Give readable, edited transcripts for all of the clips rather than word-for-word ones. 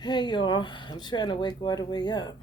Hey y'all, I'm trying to wake all the way up.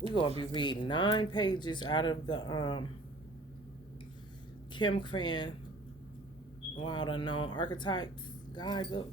We're gonna be reading 9 pages out of the Kim Cran Wild Unknown Archetypes guidebook.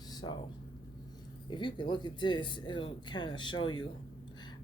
So if you can look at this, it'll kind of show you.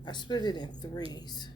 I split it in threes.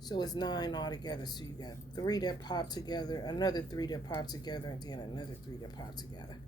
So it's 9 altogether. So you got 3 that pop together, another 3 that pop together, and then another 3 that pop together.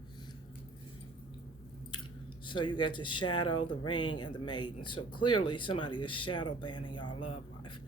So you got the shadow, the ring, and the maiden. So clearly somebody is shadow banning y'all love life.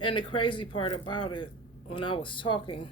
And the crazy part about it, when I was talking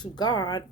to God,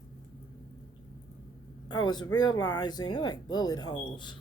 I was realizing like bullet holes.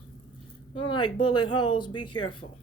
Like bullet holes, be careful.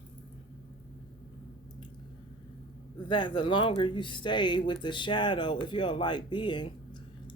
That the longer you stay with the shadow, if you're a light being,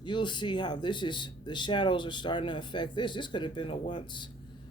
you'll see how the shadows are starting to affect this. This could have been a once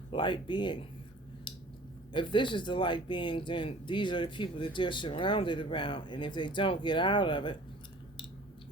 light being. If this is the light being, then these are the people that they're surrounded around. And if they don't get out of it,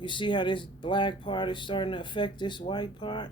you see how this black part is starting to affect this white part?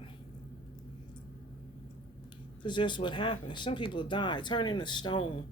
Because that's what happens. Some people die, turn into stone,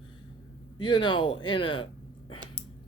in a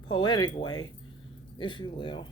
poetic way, if you will.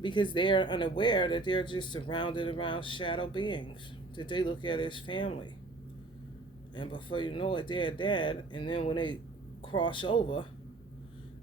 Because they're unaware that they're just surrounded around shadow beings that they look at as family. And before you know it, they're dead. And then when they cross over,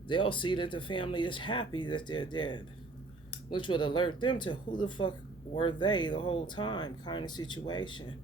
they'll see that the family is happy that they're dead, which would alert them to who the fuck were they the whole time kind of situation.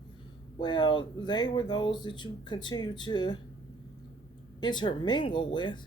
Well, they were those that you continue to intermingle with,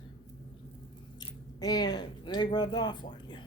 and they rubbed off on you.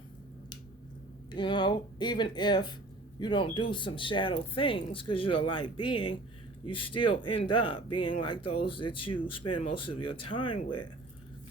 Even if you don't do some shadow things because you're a light being, you still end up being like those that you spend most of your time with.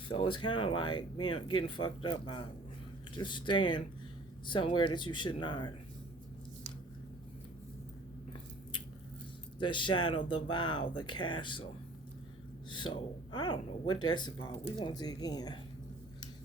So it's kind of like getting fucked up by just staying somewhere that you should not. The shadow, the vow, the castle. So I don't know what that's about. We're going to dig in.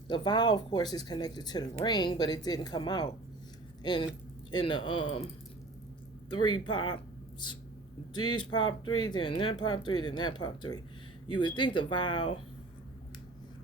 The vow, of course, is connected to the ring, but it didn't come out in the 3 pops. These pop 3, then that pop 3, then that pop 3. You would think the vow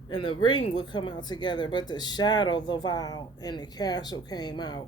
and the ring would come out together, but the shadow, the vow, and the castle came out.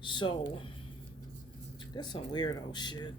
So that's some weirdo shit.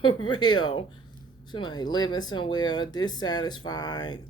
For real. Somebody living somewhere dissatisfied,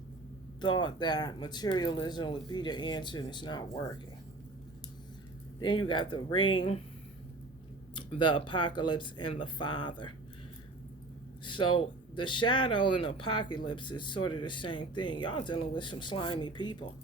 thought that materialism would be the answer, and it's not working. Then you got the ring, the apocalypse, and the father. So the shadow and the apocalypse is sort of the same thing. Y'all dealing with some slimy people.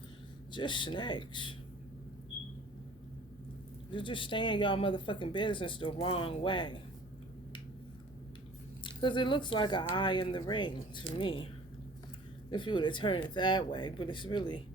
Just snakes. You're just staying y'all motherfucking business the wrong way. Because it looks like an eye in the ring to me, if you were to turn it that way. But it's really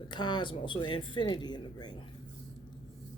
the cosmos or the infinity in the ring,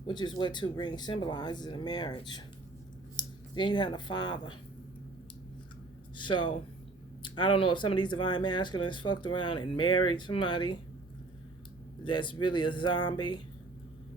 which is what 2 rings symbolizes in a marriage. Then you have the father. So I don't know if some of these divine masculines fucked around and married somebody that's really a zombie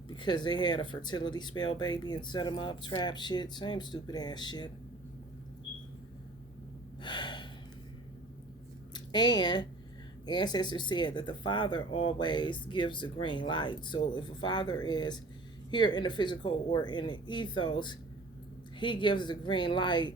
because they had a fertility spell baby and set them up, trap shit, same stupid ass shit. And ancestors said that the father always gives the green light. So if a father is here in the physical or in the ethos, he gives the green light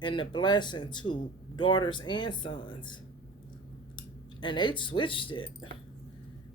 and the blessing to daughters and sons. And they switched it.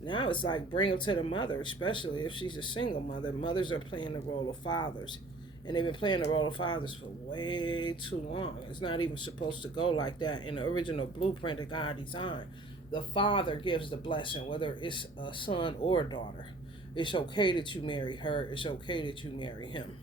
Now it's like bring them to the mother, especially if she's a single mother. Mothers are playing the role of fathers. And they've been playing the role of fathers for way too long. It's not even supposed to go like that in the original blueprint that God designed. The father gives the blessing, whether it's a son or a daughter. It's okay that you marry her. It's okay that you marry him.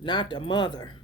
Not the mother.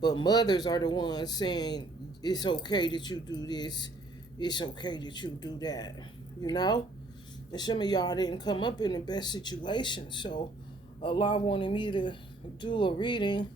But mothers are the ones saying, it's okay that you do this. It's okay that you do that. And some of y'all didn't come up in the best situation. So Allah wanted me to do a reading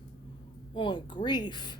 on grief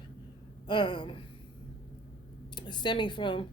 um, stemming from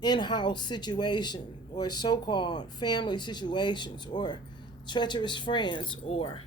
in-house situation or so-called family situations or treacherous friends or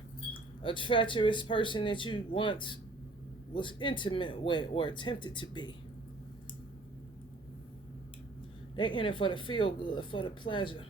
a treacherous person that you once was intimate with or attempted to be. They're in it for the feel good, for the pleasure.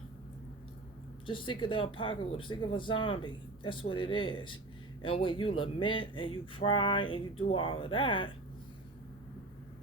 Just think of the apocalypse. Think of a zombie. That's what it is. And when you lament and you cry and you do all of that,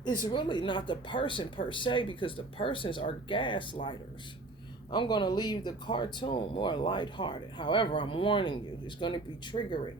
it's really not the person per se, because the persons are gaslighters. I'm going to leave the cartoon more lighthearted. However, I'm warning you, it's going to be triggering.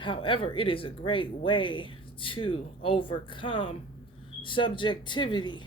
However, it is a great way to overcome subjectivity,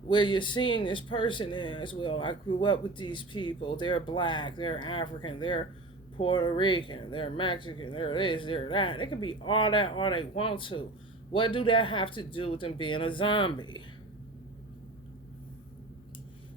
where you're seeing this person as, well, I grew up with these people. They're black, they're African, they're Puerto Rican, they're Mexican, they're this, they're that. They can be all that all they want to. What do that have to do with them being a zombie?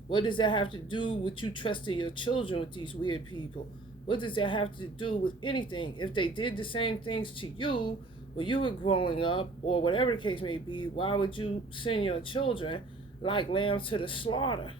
What does that have to do with you trusting your children with these weird people? What does that have to do with anything? If they did the same things to you when you were growing up, or whatever the case may be, why would you send your children like lambs to the slaughter?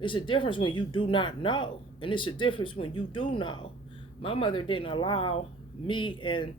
It's a difference when you do not know, and it's a difference when you do know. My mother didn't allow me and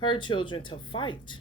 her children to fight.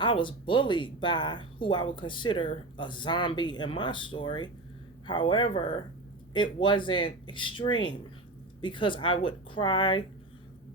I was bullied by who I would consider a zombie in my story. However, it wasn't extreme, because I would cry,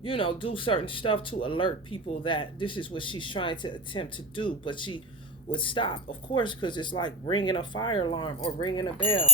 do certain stuff to alert people that this is what she's trying to attempt to do, but she would stop, of course, because it's like ringing a fire alarm or ringing a bell.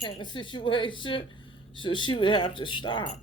Kind of situation. So she would have to stop.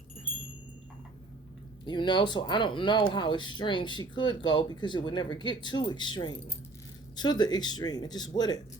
So I don't know how extreme she could go, because it would never get too extreme. To the extreme. It just wouldn't.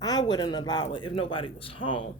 I wouldn't allow it if nobody was home.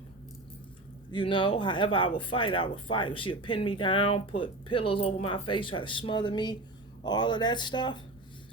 However I would fight. She would pin me down, put pillows over my face, try to smother me, all of that stuff.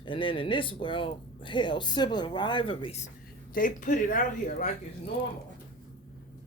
And then in this world, hell, sibling rivalries. They put it out here like it's normal.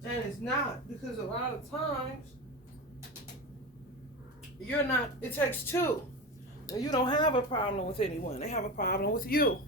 And it's not, because a lot of times, it takes two. And you don't have a problem with anyone. They have a problem with you.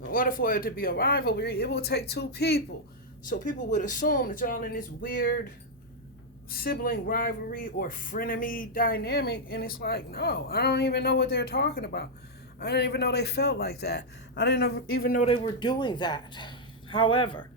In order for it to be a rivalry, it will take two people. So people would assume that y'all in this weird sibling rivalry or frenemy dynamic, and it's like, no, I don't even know what they're talking about. I didn't even know they felt like that. I didn't even know they were doing that. However,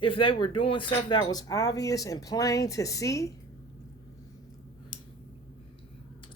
if they were doing stuff that was obvious and plain to see,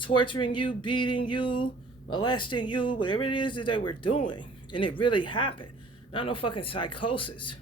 torturing you, beating you, molesting you, whatever it is that they were doing, and it really happened, not no fucking psychosis,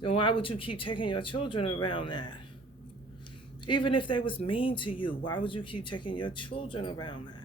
then why would you keep taking your children around that? Even if they was mean to you, why would you keep taking your children around that?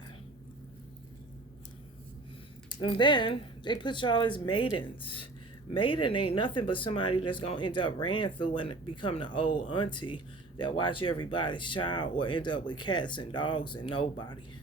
And then they put y'all as maidens. Maiden ain't nothing but somebody that's gonna end up ran through and become the old auntie that watch everybody's child, or end up with cats and dogs and nobody.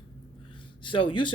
So you're a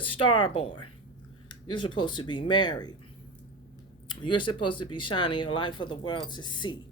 starborn. You're supposed to be married. You're supposed to be shining your light for the world to see,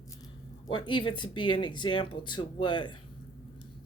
or even to be an example to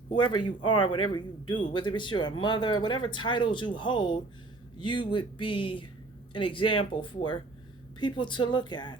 whoever you are, whatever you do, whether it's you're a mother, whatever titles you hold, you would be an example for people to look at.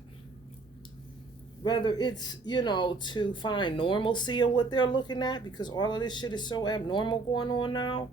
Whether it's, to find normalcy in what they're looking at, because all of this shit is so abnormal going on now.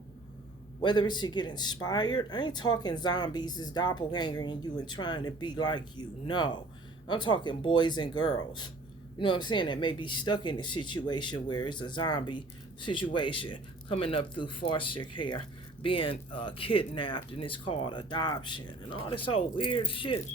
Whether it's to get inspired. I ain't talking zombies is doppelgangering you and trying to be like you. No. I'm talking boys and girls. You know what I'm saying? That may be stuck in a situation where it's a zombie situation, coming up through foster care, being kidnapped, and it's called adoption, and all this old weird shit.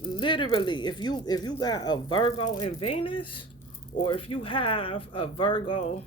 Literally, if you got a Virgo in Venus, or if you have a Virgo,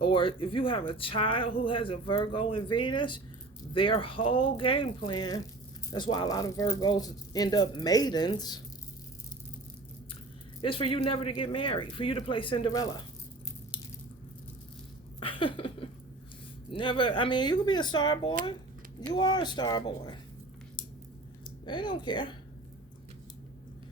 or if you have a child who has a Virgo in Venus, their whole game plan, that's why a lot of Virgos end up maidens, is for you never to get married, for you to play Cinderella. Never, you could be a starborn. You are a starborn. They don't care.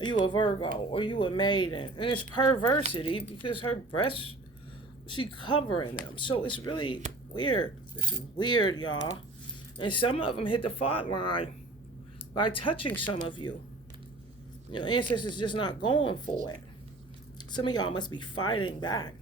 Are you a Virgo? Or you a maiden? And it's perversity because her breasts, she covering them. So it's really weird. It's weird, y'all. And some of them hit the fault line by touching some of you. Your ancestors just not going for it. Some of y'all must be fighting back.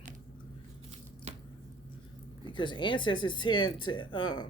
Because ancestors tend to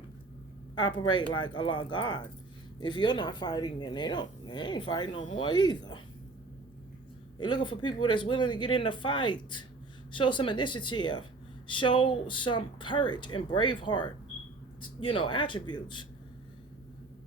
operate like Allah God. If you're not fighting, then they ain't fighting no more either. They're looking for people that's willing to get in the fight. Show some initiative. Show some courage and brave heart, attributes.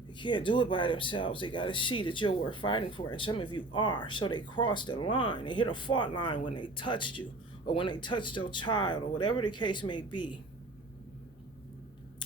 They can't do it by themselves. They got to see that you're worth fighting for. And some of you are. So they crossed the line. They hit a fault line when they touched you. Or when they touched your child. Or whatever the case may be.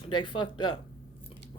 They fucked up.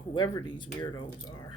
Whoever these weirdos are.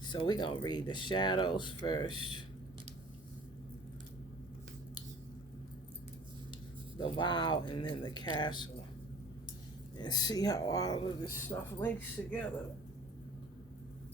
So we're going to read the shadows first. The vow and then the castle. And see how all of this stuff links together.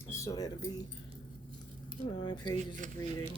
So that'll be 9 pages of reading.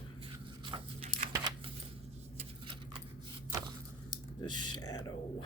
The shadow.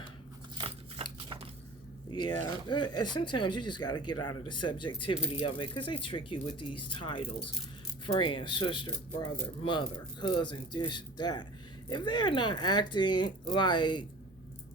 Yeah, sometimes you just got to get out of the subjectivity of it because they trick you with these titles. Friend, sister, brother, mother, cousin, this, that. If they're not acting like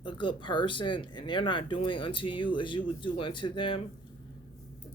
a good person and they're not doing unto you as you would do unto them,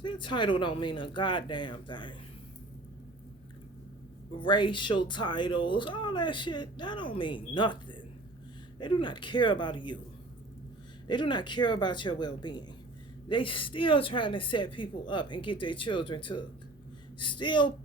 their title don't mean a goddamn thing. Racial titles, all that shit, that don't mean nothing. They do not care about you. They do not care about your well-being. They still trying to set people up and get their children took. Still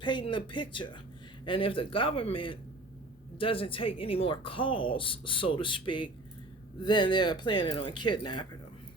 painting the picture. And if the government doesn't take any more calls, so to speak, then they're planning on kidnapping them.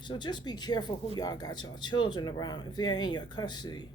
So just be careful who y'all got your children around if they're in your custody.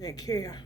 And care.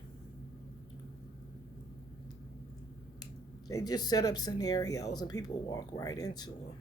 They just set up scenarios and people walk right into them.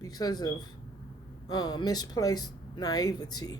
Because of misplaced naivety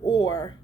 or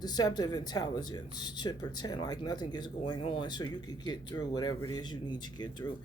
deceptive intelligence to pretend like nothing is going on so you can get through whatever it is you need to get through.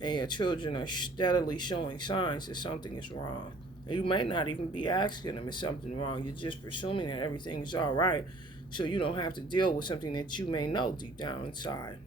And your children are steadily showing signs that something is wrong. And you might not even be asking them if something's wrong. You're just presuming that everything is all right so you don't have to deal with something that you may know deep down inside.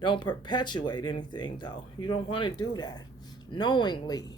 Don't perpetuate anything, though. You don't want to do that knowingly.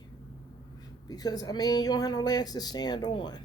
Because, you don't have no legs to stand on.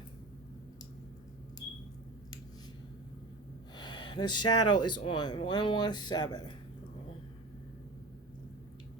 The shadow is on 117.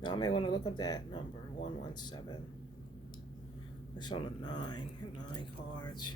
Now, I may want to look up that number, 117. It's on a 9 cards.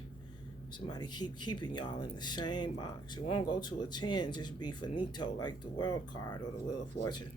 Somebody keeping y'all in the same box. It won't go to a 10, just be finito like the world card or the Wheel of Fortune.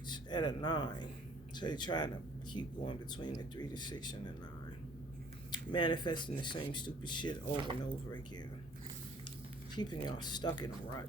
It's at a 9. So you're trying to keep going between the 3, the 6, and the 9. Manifesting the same stupid shit over and over again. Keeping y'all stuck in a rut.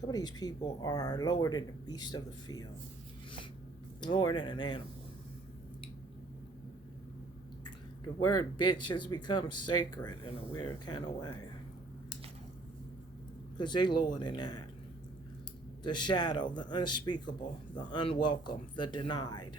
Some of these people are lower than the beast of the field. Lower than an animal. The word bitch has become sacred in a weird kind of way. Because they lower than that. The shadow, the unspeakable, the unwelcome, the denied.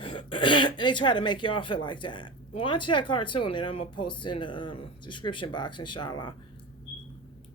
And they try to make y'all feel like that. Watch that cartoon that I'm going to post in the description box, inshallah.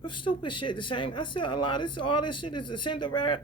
Stupid shit. The same. I said a lot. All this shit is a Cinderella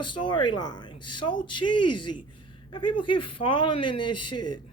storyline. So cheesy. And people keep falling in this shit.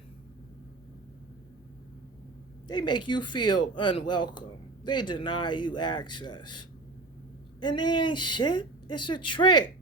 They make you feel unwelcome. They deny you access. And they ain't shit. It's a trick.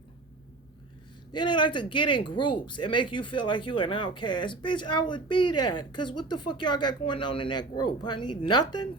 Then they like to get in groups and make you feel like you're an outcast. Bitch, I would be that. Because what the fuck y'all got going on in that group? I need nothing.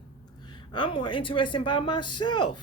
I'm more interested by myself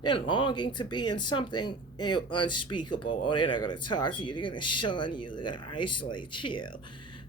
than longing to be in something unspeakable. Oh, they're not going to talk to you. They're going to shun you. They're going to isolate you.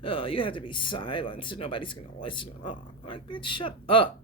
Oh, you have to be silent so nobody's going to listen. Oh, like, bitch, shut up.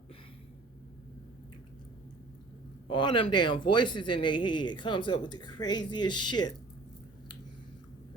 All them damn voices in their head comes up with the craziest shit.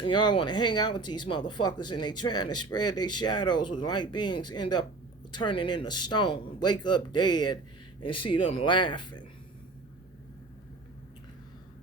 And y'all want to hang out with these motherfuckers and they trying to spread their shadows with light beings, end up turning into stone, wake up dead, and see them laughing.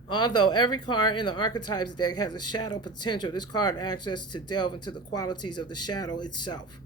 Although every card in the archetypes deck has a shadow potential, this card asks us to delve into the qualities of the shadow itself.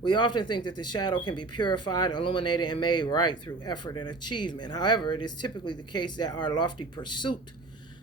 We often think that the shadow can be purified, illuminated, and made right through effort and achievement. However, it is typically the case that our lofty pursuit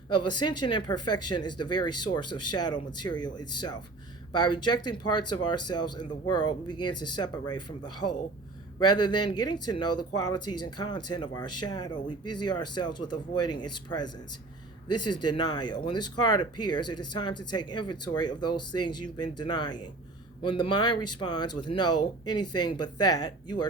of ascension and perfection is the very source of shadow material itself. By rejecting parts of ourselves in the world, we begin to separate from the whole. Rather than getting to know the qualities and content of our shadow, we busy ourselves with avoiding its presence. This is denial. When this card appears, it is time to take inventory of those things you've been denying. When the mind responds with no, anything but that, you are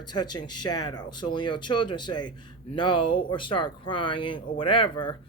touching shadow. So when your children say no or start crying or whatever,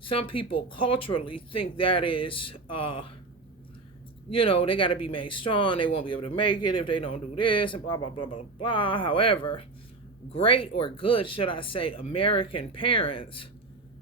some people culturally think that is, they got to be made strong. They won't be able to make it if they don't do this and blah, blah, blah, blah, blah. However, great or good, should I say, American parents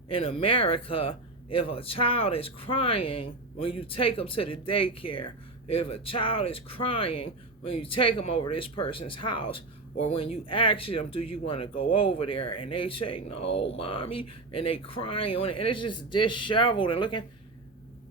in America, if a child is crying when you take them to the daycare, if a child is crying when you take them over to this person's house, or when you ask them, do you want to go over there? And they say, no, mommy, and they crying, and it's just disheveled and looking.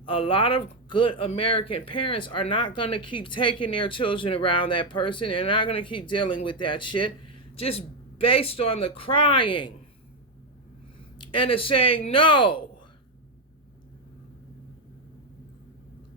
A lot of good American parents are not going to keep taking their children around that person. They're not going to keep dealing with that shit just based on the crying and the saying no.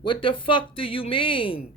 What the fuck do you mean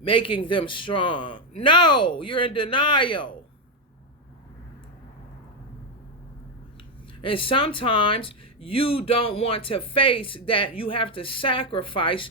making them strong? No, you're in denial. And sometimes you don't want to face that you have to sacrifice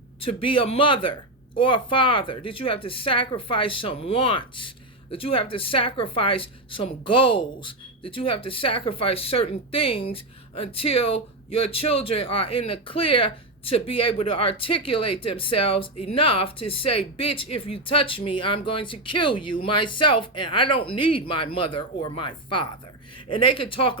to be a mother or a father, that you have to sacrifice some wants, that you have to sacrifice some goals, that you have to sacrifice certain things until your children are in the clear to be able to articulate themselves enough to say, bitch, if you touch me, I'm going to kill you myself, and I don't need my mother or my father. And they can talk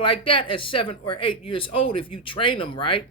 like that at 7 or 8 years old if you train them right.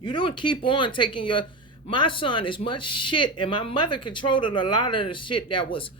You don't keep on taking your... My son is much shit, and my mother controlled a lot of the shit that was,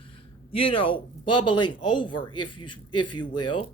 bubbling over, if you will.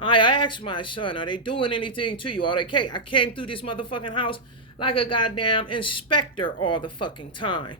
I asked my son, are they doing anything to you? I came through this motherfucking house like a goddamn inspector all the fucking time.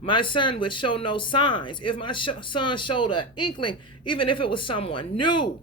My son would show no signs. If my son showed an inkling, even if it was someone new,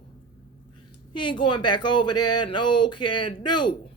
he ain't going back over there. No can do.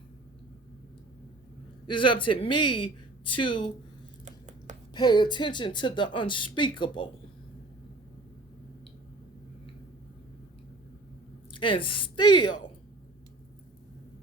It's up to me to pay attention to the unspeakable. And still,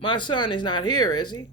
my son is not here, is he?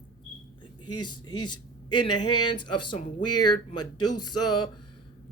He's in the hands of some weird Medusa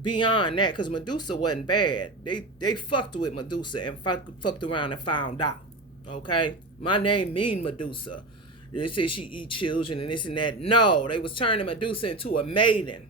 beyond that, because Medusa wasn't bad. They fucked with Medusa and fucked around and found out. Okay? My name mean Medusa. They say she eat children and this and that. No, they was turning Medusa into a maiden.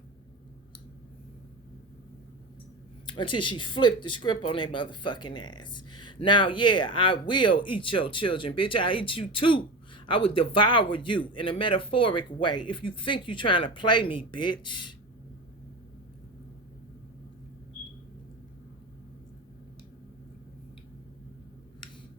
Until she flipped the script on their motherfucking ass. Now, yeah, I will eat your children, bitch. I eat you too. I would devour you in a metaphoric way if you think you're trying to play me, bitch.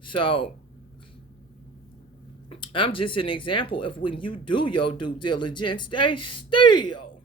So, I'm just an example of when you do your due diligence, they steal.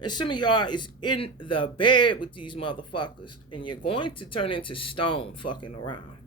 And some of y'all is in the bed with these motherfuckers, and you're going to turn into stone fucking around.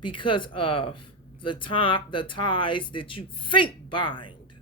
Because of the ties that you think bind.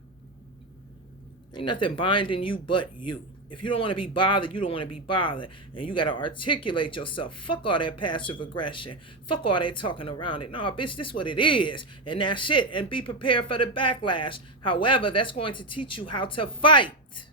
Ain't nothing binding you but you. If you don't want to be bothered, you don't want to be bothered. And you got to articulate yourself. Fuck all that passive aggression. Fuck all that talking around it. No, bitch, this is what it is. And that's it. And be prepared for the backlash. However, that's going to teach you how to fight.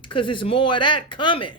Because there's more of that coming.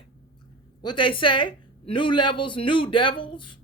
What they say? New levels, new devils.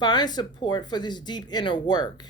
Find support for this deep inner work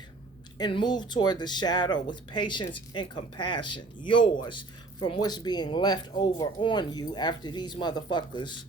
and move toward the shadow with patience and compassion. Yours from what's being left over on you after these motherfuckers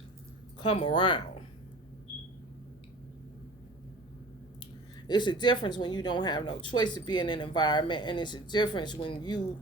come around. It's a difference when you don't have no choice to be in an environment, and it's a difference when you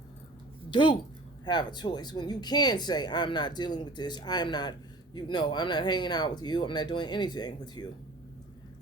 do have a choice. When you can say, I'm not dealing with this, I'm not hanging out with you, I'm not doing anything with you.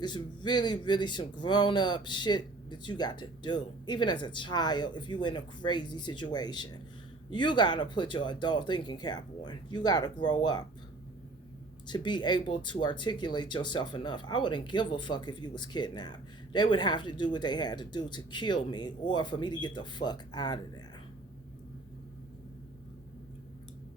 It's really, really some grown-up shit that you got to do. Even as a child, if you in a crazy situation, you got to put your adult thinking cap on. You got to grow up to be able to articulate yourself enough. I wouldn't give a fuck if you was kidnapped. They would have to do what they had to do to kill me or for me to get the fuck out of there.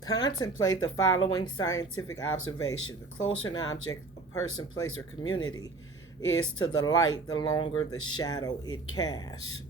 Contemplate the following scientific observation. The closer an object, a person, place, or community is to the light, the longer the shadow it casts.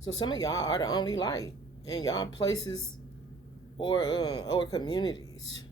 So some of y'all are the only light in y'all places or communities.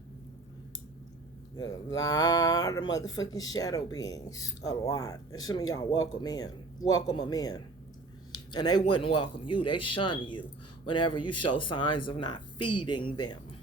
There's a lot of motherfucking shadow beings. A lot. And some of y'all welcome them in. And they wouldn't welcome you. They shun you whenever you show signs of not feeding them.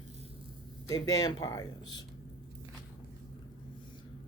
They vampires.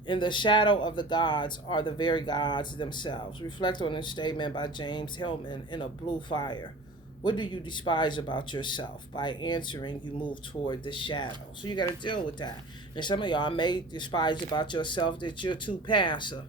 In the shadow of the gods are the very gods themselves. Reflect on this statement by James Hillman in A Blue Fire. What do you despise about yourself? By answering, you move toward the shadow. So you got to deal with that. And some of y'all may despise about yourself that you're too passive.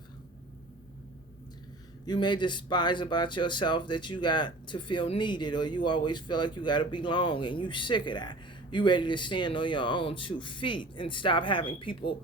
You may despise about yourself that you got to feel needed, or you always feel like you got to belong, and you sick of that. You ready to stand on your own 2 feet and stop having people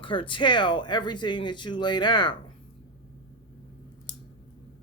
curtail everything that you lay down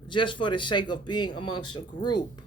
just for the sake of being amongst a group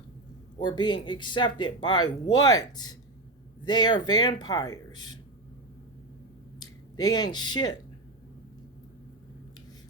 or being accepted by what? They are vampires. They ain't shit.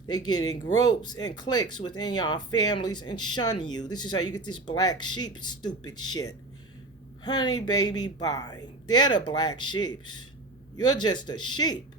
They get in groups and cliques within y'all families and shun you. This is how you get this black sheep stupid shit. Honey, baby, bye. They're the black sheeps. You're just a sheep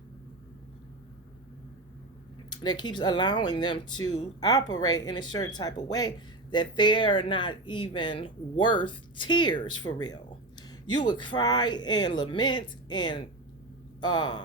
that keeps allowing them to operate in a certain type of way that they're not even worth tears for real. You would cry and lament and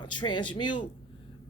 transmute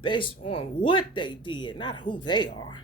based on what they did, not who they are.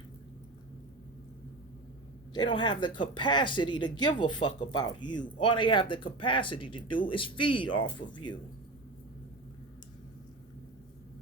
They don't have the capacity to give a fuck about you. All they have the capacity to do is feed off of you.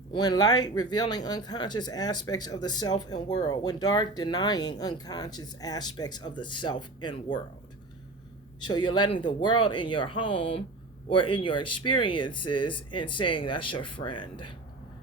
When light, revealing unconscious aspects of the self and world. When dark, denying unconscious aspects of the self and world. So you're letting the world in your home or in your experiences and saying that's your friend.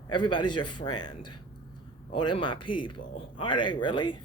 Everybody's your friend. Oh, they're my people. Are they really?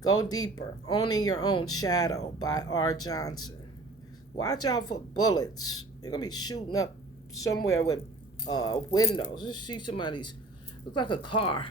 Go Deeper. Owning Your Own Shadow by R. Johnson. Watch out for bullets. They're going to be shooting up somewhere with windows. Just see somebody's, look like a car.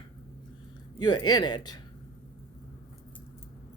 You're in it.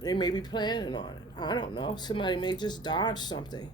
They may be planning on it. I don't know. Somebody may just dodge something.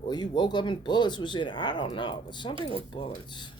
Or you woke up and bullets was in it. I don't know. But something with bullets.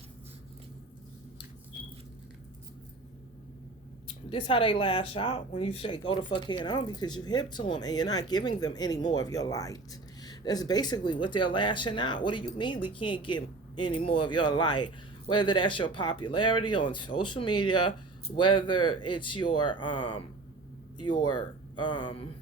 This how they lash out when you say go the fuck head on, because you hip to them and you're not giving them any more of your light. That's basically what they're lashing out. What do you mean we can't give any more of your light? Whether that's your popularity on social media, whether it's your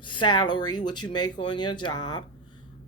salary, what you make on your job,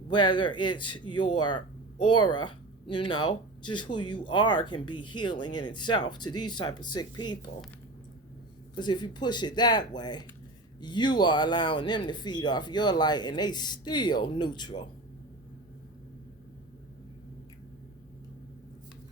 whether it's your aura, just who you are can be healing in itself to these type of sick people. Because if you push it that way, you are allowing them to feed off your light and they still neutral.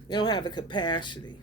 They don't have the capacity.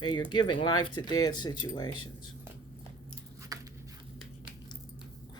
And you're giving life to dead situations.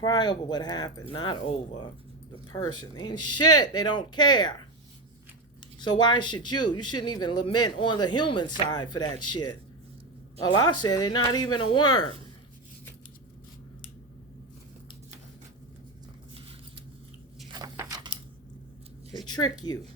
Cry over what happened, not over the person. Ain't shit, they don't care. So why should you? You shouldn't even lament on the human side for that shit. Allah said they're not even a worm. They trick you.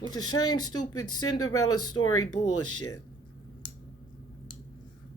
With the same stupid Cinderella story bullshit.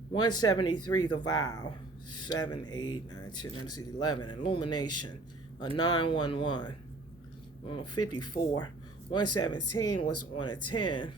173, the vow. 7, 8, 9, 10, 11. Illumination. A 911. 54. 117 was on a 10.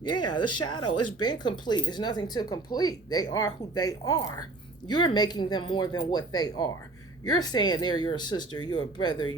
Yeah, the shadow. It's been complete. It's nothing to complete. They are who they are. You're making them more than what they are. You're saying they're your sister, your brother,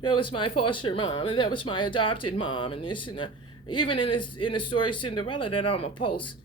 that was my foster mom, and that was my adopted mom, and this and that. Even in the story Cinderella that I'm gonna post.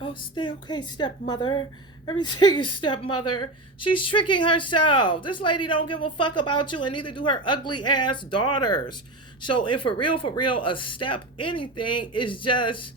Oh, stay okay, stepmother. Everything is stepmother. She's tricking herself. This lady don't give a fuck about you, and neither do her ugly ass daughters. So, if for real, a step anything is just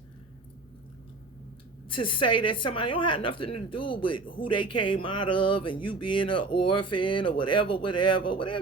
to say that somebody don't have nothing to do with who they came out of and you being an orphan or whatever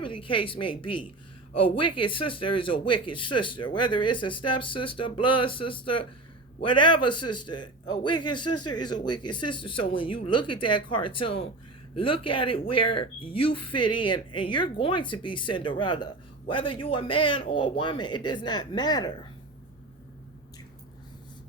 the case may be. A wicked sister is a wicked sister, whether it's a stepsister, blood sister, whatever sister. A wicked sister is a wicked sister. So when you look at that cartoon, look at it where you fit in, and you're going to be Cinderella. Whether you're a man or a woman, it does not matter.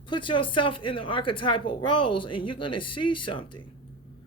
Put yourself in the archetypal roles and you're going to see something.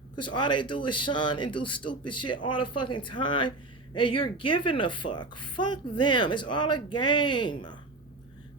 Because all they do is shun and do stupid shit all the fucking time. And you're giving a fuck. Fuck them. It's all a game.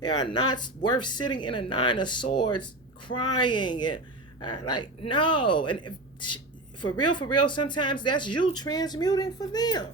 They are not worth sitting in a 9 of swords crying. And like, no. And if, for real, sometimes that's you transmuting for them.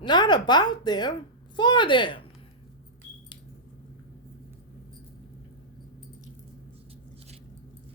Not about them. For them.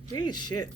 Geez, shit.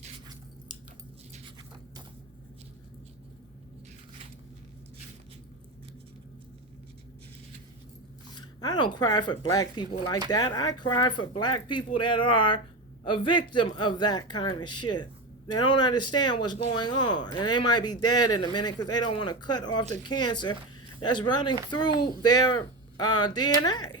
I don't cry for black people like that. I cry for black people that are a victim of that kind of shit. They don't understand what's going on. And they might be dead in a minute because they don't want to cut off the cancer that's running through their DNA.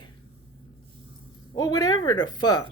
Or whatever the fuck.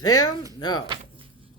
Them? No.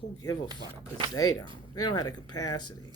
Who give a fuck? Because they don't. They don't have the capacity.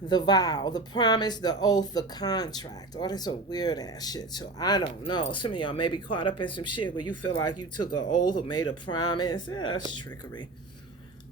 The vow, the promise, the oath, the contract. All this some weird ass shit. So I don't know. Some of y'all may be caught up in some shit where you feel like you took an oath or made a promise. Yeah, that's trickery.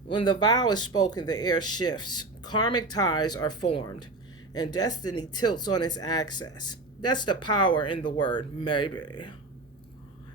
When the vow is spoken, the air shifts. Karmic ties are formed. And destiny tilts on its axis. That's the power in the word maybe.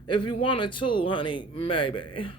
If you wanted to, honey, maybe.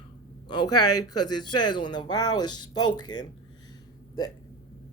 Okay? Because it says when the vow is spoken, the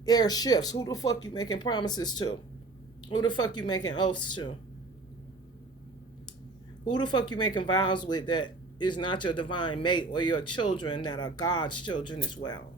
air shifts. Who the fuck you making promises to? Who the fuck you making oaths to? Who the fuck you making vows with that is not your divine mate or your children that are God's children as well?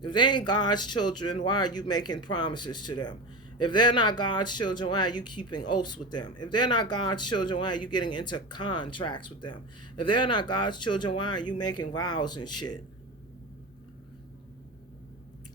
If they ain't God's children, why are you making promises to them? If they're not God's children, why are you keeping oaths with them? If they're not God's children, why are you getting into contracts with them? If they're not God's children, why are you making vows and shit?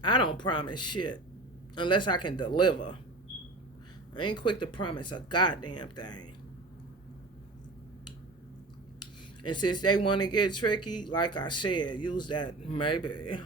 I don't promise shit unless I can deliver. I ain't quick to promise a goddamn thing. And since they want to get tricky, like I said, use that maybe.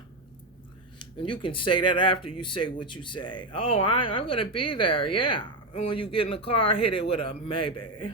And you can say that after you say what you say. Oh, I'm going to be there, yeah. And when you get in the car, hit it with a maybe.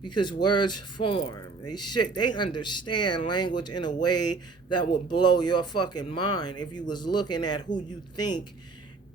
Because words form. They understand language in a way that would blow your fucking mind if you was looking at who you think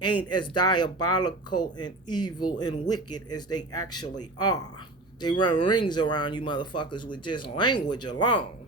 ain't as diabolical and evil and wicked as they actually are. They run rings around you motherfuckers with just language alone.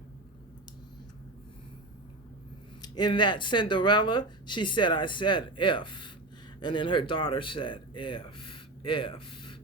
In that Cinderella, she said, I said if. And then her daughter said, if.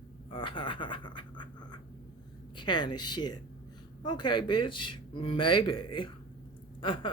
Kind of shit. Okay, bitch. Maybe. Kind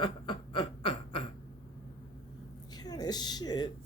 of shit.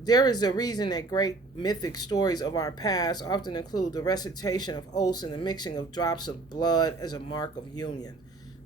There is a reason that great mythic stories of our past often include the recitation of oaths and the mixing of drops of blood as a mark of union.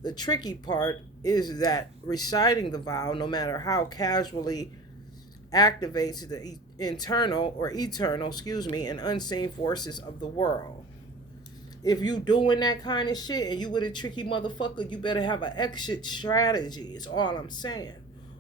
The tricky part is that reciting the vow, no matter how casually, activates the eternal and unseen forces of the world. If you doing that kind of shit and you with a tricky motherfucker, you better have an exit strategy. Is all I'm saying.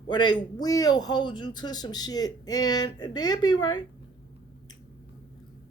Or they will hold you to some shit and they'll be right.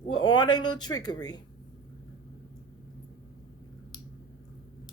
With all their little trickery.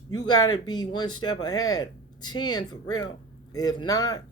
You gotta be one step ahead. 10 for real. If not,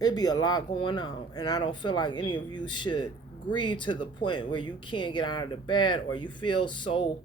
it'd be a lot going on. And I don't feel like any of you should grieve to the point where you can't get out of the bed or you feel so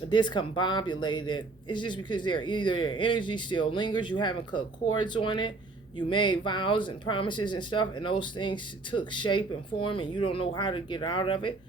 discombobulated. It's just because either their energy still lingers, you haven't cut cords on it, you made vows and promises and stuff, and those things took shape and form and you don't know how to get out of it.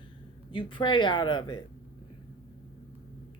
You pray out of it.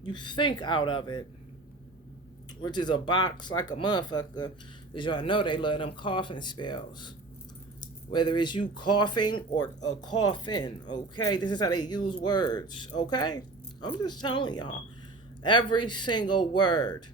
You think out of it. Which is a box like a motherfucker. As y'all know, they love them coughing spells. Whether it's you coughing or a coffin, okay? This is how they use words, okay? I'm just telling y'all. Every single word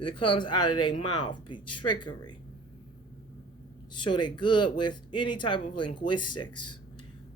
that comes out of their mouth be trickery. So they good with any type of linguistics.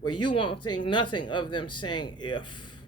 Where you won't think nothing of them saying if.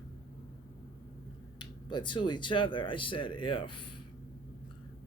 But to each other, I said if.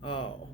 Oh.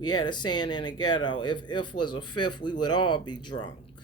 We had a saying in the ghetto, if was a fifth, we would all be drunk.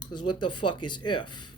Because what the fuck is if?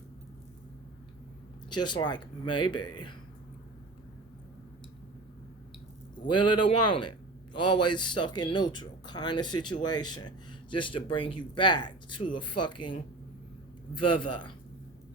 Just like maybe. Will it or won't it? Always stuck in neutral kind of situation. Just to bring you back to a fucking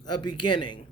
a beginning.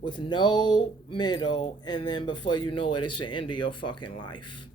With no middle, and then before you know it, it's the end of your fucking life.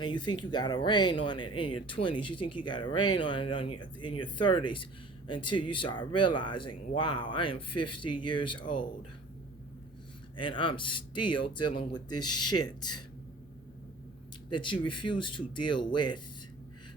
And you think you got a reign on it in your 20s. You think you got a reign on it in your 30s. Until you start realizing, wow, I am 50 years old. And I'm still dealing with this shit. That you refuse to deal with.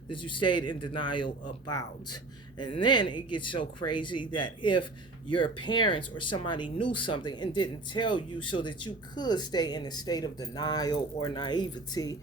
That you stayed in denial about. And then it gets so crazy that if your parents or somebody knew something and didn't tell you so that you could stay in a state of denial or naivety,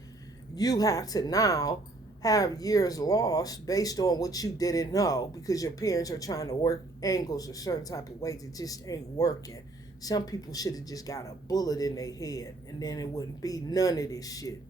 you have to now have years lost based on what you didn't know because your parents are trying to work angles a certain type of way that just ain't working. Some people should have just got a bullet in their head and then it wouldn't be none of this shit.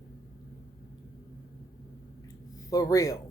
For real.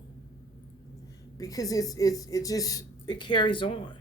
Because it carries on.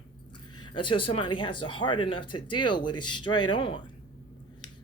Until somebody has the heart enough to deal with it straight on.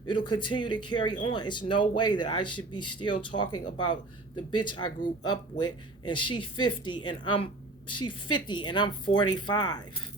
It'll continue to carry on. It's no way that I should be still talking about the bitch I grew up with and she 50 and I'm 45.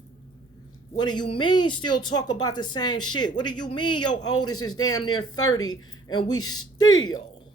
What do you mean still talk about the same shit? What do you mean your oldest is damn near 30 and we still?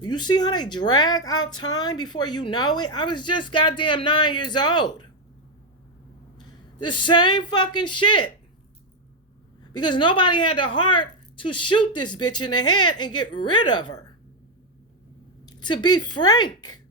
You see how they drag out time before you know it? I was just goddamn 9 years old. The same fucking shit. Because nobody had the heart to shoot this bitch in the head and get rid of her. To be frank.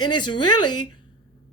And it's really,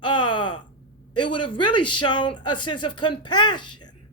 it would have really shown a sense of compassion.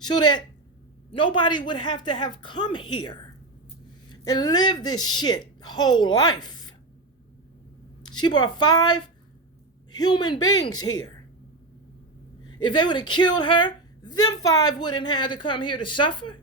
So that nobody would have to have come here and lived this shit whole life. She brought 5 human beings here. If they would have killed her, them 5 wouldn't have to come here to suffer.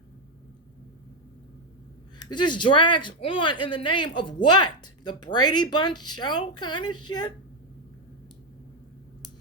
It just drags on in the name of what? The Brady Bunch show kind of shit?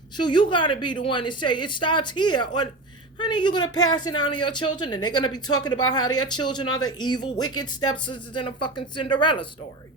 So you gotta be the one to say it stops here. Or, honey, you're gonna pass it on to your children and they're gonna be talking about how their children are the evil, wicked stepsisters in a fucking Cinderella story.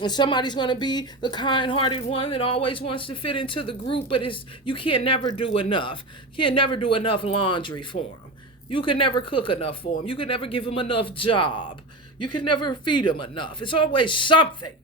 And somebody's going to be the kind-hearted one that always wants to fit into the group, but you can't never do enough. You can't never do enough laundry for them. You can never cook enough for them. You can never give them enough job. You can never feed them enough. It's always something.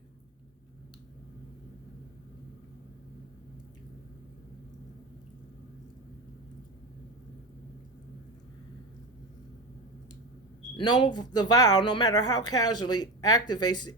No, the vow, no matter how casually, activates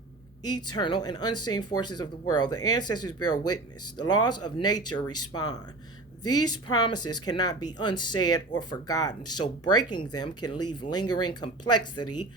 eternal and unseen forces of the world. The ancestors bear witness. The laws of nature respond. These promises cannot be unsaid or forgotten, so breaking them can leave lingering complexities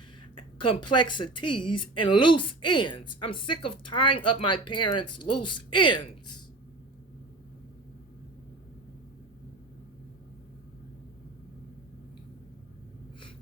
and loose ends. I'm sick of tying up my parents' loose ends.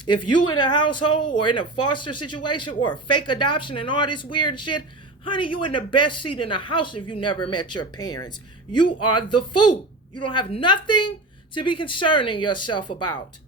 If you in a household or in a foster situation or a fake adoption and all this weird shit, honey, you in the best seat in the house if you never met your parents. You are the fool. You don't have nothing to be concerning yourself about.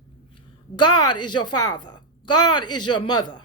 God is your father. God is your mother.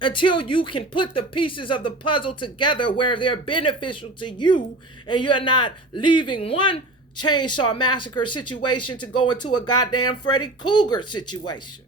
Until you can put the pieces of the puzzle together where they're beneficial to you and you're not leaving one chainsaw massacre situation to go into a goddamn Freddy Krueger situation.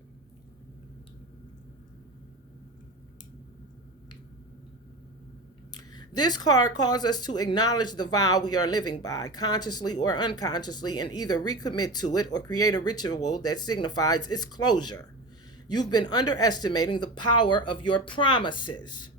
This card calls us to acknowledge the vow we are living by, consciously or unconsciously, and either recommit to it or create a ritual that signifies its closure. You've been underestimating the power of your promises.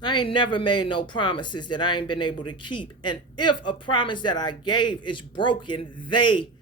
I ain't never made no promises that I ain't been able to keep. And if a promise that I gave is broken, they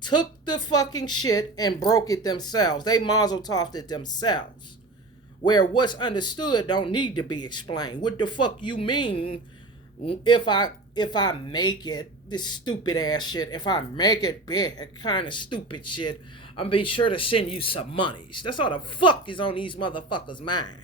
took the fucking shit and broke it themselves. They mazel toffed it themselves. Where what's understood don't need to be explained. What the fuck you mean if I make it, this stupid ass shit, if I make it big, kind of stupid shit, I'm be sure to send you some monies. That's all the fuck is on these motherfuckers' mind.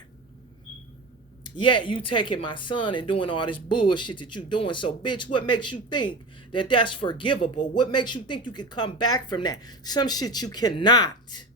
Yet you taking my son and doing all this bullshit that you doing. So bitch, what makes you think that that's forgivable? What makes you think you can come back from that? Some shit you cannot.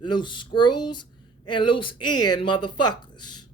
Loose screws and loose end motherfuckers.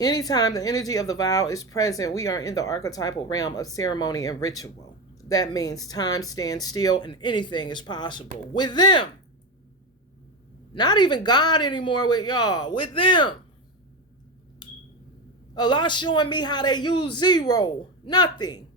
Anytime the energy of the vow is present, we are in the archetypal realm of ceremony and ritual. That means time stands still and anything is possible. With them. Not even God anymore with y'all. With them. Allah showing me how they use zero. Nothing.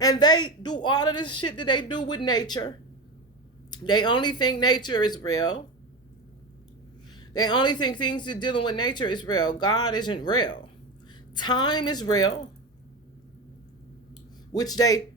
And they do all of this shit that they do with nature. They only think nature is real. They only think things that dealing with nature is real. God isn't real. Time is real. Which they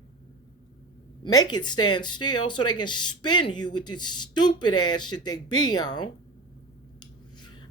make it stand still so they can spin you with this stupid ass shit they be on.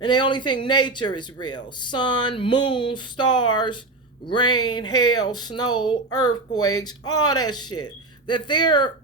And they only think nature is real. Sun, moon, stars, rain, hail, snow, earthquakes, all that shit. That they're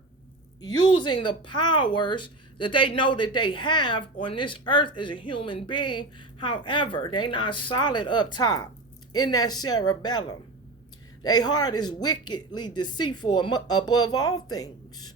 using the powers that they know that they have on this earth as a human being. However, they not solid up top in that cerebellum. Their heart is wickedly deceitful above all things.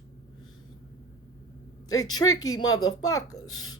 They tricky motherfuckers.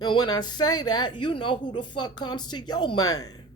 And when I say that, you know who the fuck comes to your mind.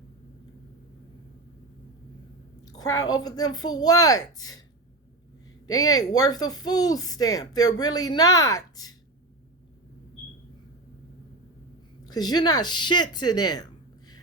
Cry over them for what? They ain't worth a food stamp. They're really not. Because you're not shit to them.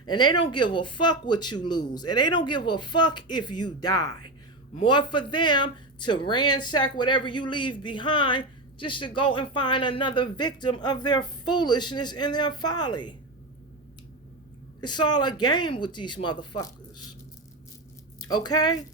And they don't give a fuck what you lose. And they don't give a fuck if you die. More for them to ransack whatever you leave behind just to go and find another victim of their foolishness and their folly. It's all a game with these motherfuckers. Okay?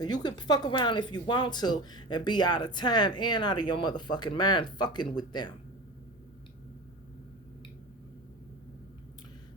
You can fuck around if you want to and be out of time and out of your motherfucking mind fucking with them.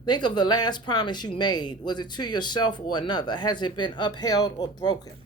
Think of the last promise you made. Was it to yourself or another? Has it been upheld or broken?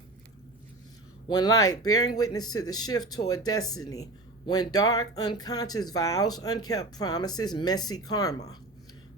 When light, bearing witness to the shift toward destiny. When dark, unconscious vows, unkept promises, messy karma.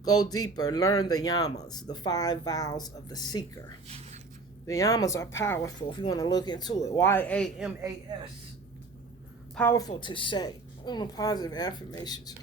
Go deeper, learn the yamas, the 5 vows of the seeker. The yamas are powerful if you want to look into it. YAMAS. Powerful to say. On the positive affirmations.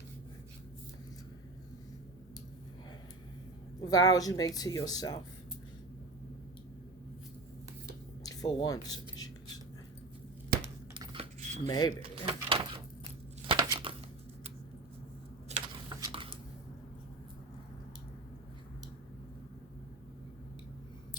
Vows you make to yourself. For once. Maybe.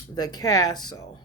The castle.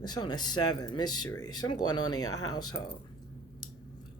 It's on a 7, mystery. Something going on in your household.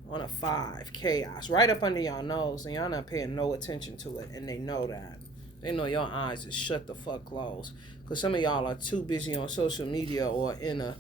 On a 5, chaos. Right up under y'all nose, and y'all not paying no attention to it, and they know that. They know your eyes is shut the fuck closed. Because some of y'all are too busy on social media or in a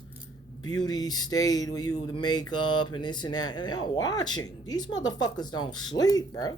beauty state where you the makeup and this and that, and y'all watching. These motherfuckers don't sleep, bro.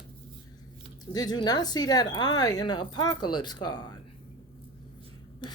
Did you not see that eye in the apocalypse card?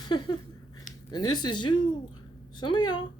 And this is you. Some of y'all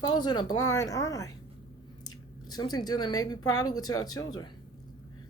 closing a blind eye. Something dealing maybe probably with your children.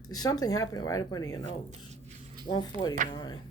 There's something happening right up under your nose. 149.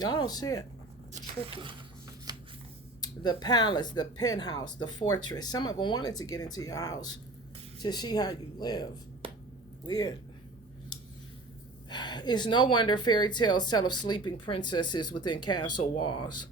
Y'all don't see it. Tricky. The palace, the penthouse, the fortress. Some of them wanted to get into your house to see how you live. Weird. It's no wonder fairy tales tell of sleeping princesses within castle walls.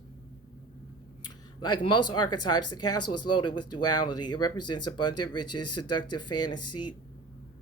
Like most archetypes, the castle is loaded with duality. It represents abundant riches, seductive fantasy,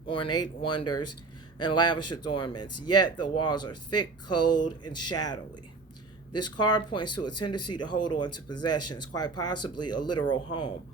ornate wonders, and lavish adornments. Yet the walls are thick, cold, and shadowy. This card points to a tendency to hold on to possessions, quite possibly a literal home,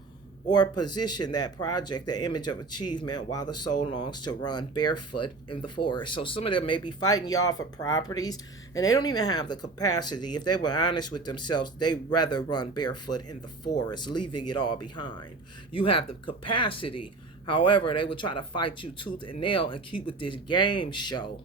or position that project, the image of achievement, while the soul longs to run barefoot in the forest. So some of them may be fighting y'all for properties, and they don't even have the capacity. If they were honest with themselves, they'd rather run barefoot in the forest, leaving it all behind. You have the capacity. However, they would try to fight you tooth and nail and keep with this game show,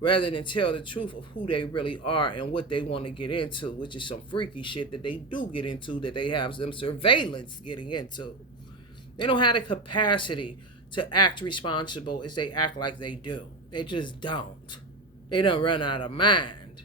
rather than tell the truth of who they really are and what they want to get into, which is some freaky shit that they do get into, that they have some surveillance getting into. They don't have the capacity to act responsible as they act like they do. They just don't. They don't run out of mind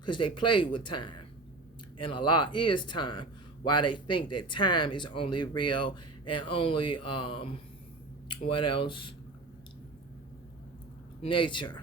because they play with time. And a lot is time. Why they think that time is only real and only, what else? Nature.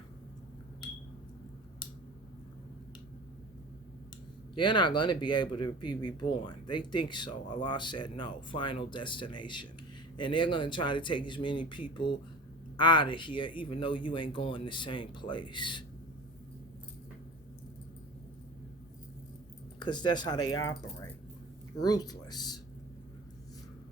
They're not going to be able to be reborn. They think so. Allah said no. Final destination. And they're going to try to take as many people out of here, even though you ain't going the same place. Because that's how they operate. Ruthless.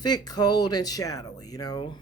Thick, cold, and shadowy, you know.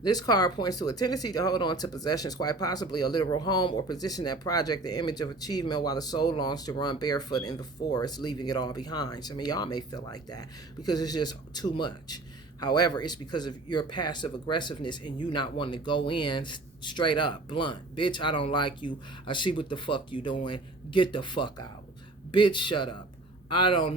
This card points to a tendency to hold on to possessions, quite possibly a literal home, or position that project, the image of achievement, while the soul longs to run barefoot in the forest, leaving it all behind. Some of y'all may feel like that because it's just too much. However, it's because of your passive aggressiveness and you not wanting to go in straight up, blunt. Bitch, I don't like you. I see what the fuck you doing. Get the fuck out. Bitch, shut up. I don't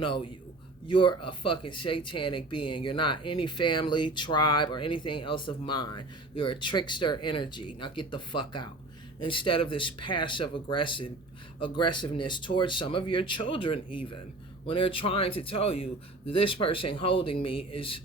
know you. You're a fucking satanic being. You're not any family, tribe, or anything else of mine. You're a trickster energy. Now get the fuck out. Instead of this passive aggressiveness towards some of your children even, when they're trying to tell you, this person holding me is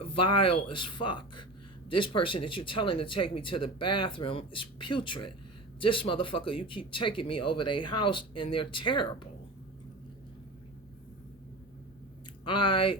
vile as fuck. This person that you're telling to take me to the bathroom is putrid. This motherfucker, you keep taking me over their house and they're terrible. I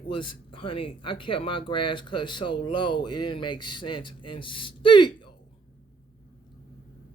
kept my grass cut so low it didn't make sense. And still,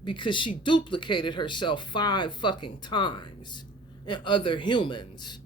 because she duplicated herself 5 fucking times in other humans.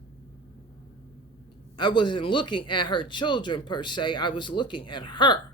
I wasn't looking at her children per se. I was looking at her.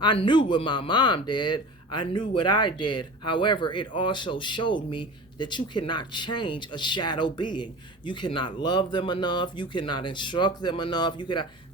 I knew what my mom did. I knew what I did. However, it also showed me that you cannot change a shadow being. You cannot love them enough. You cannot instruct them enough.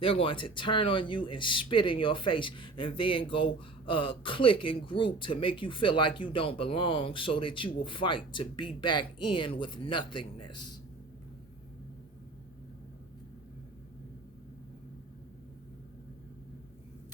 They're going to turn on you and spit in your face and then go click and group to make you feel like you don't belong so that you will fight to be back in with nothingness.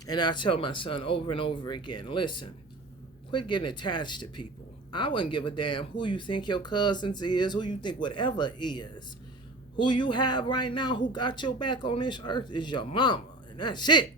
And I tell my son over and over again, listen, quit getting attached to people. I wouldn't give a damn who you think your cousins is, who you think whatever is. Who you have right now, who got your back on this earth is your mama. And that's it.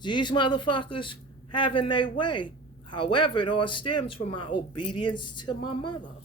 These motherfuckers having their way. However, it all stems from my obedience to my mother.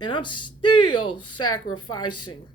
And I'm still sacrificing.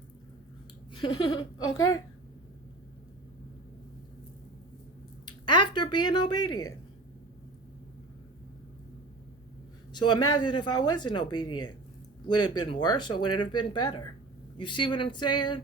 Okay? After being obedient. So imagine if I wasn't obedient. Would it have been worse or would it have been better? You see what I'm saying?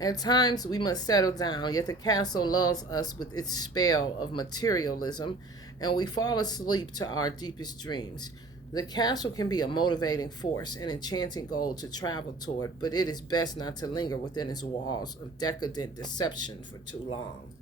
At times we must settle down, yet the castle lulls us with its spell of materialism, and we fall asleep to our deepest dreams. The castle can be a motivating force, an enchanting goal to travel toward, but it is best not to linger within its walls of decadent deception for too long.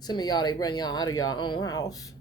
Some of y'all, they run y'all out of your own house.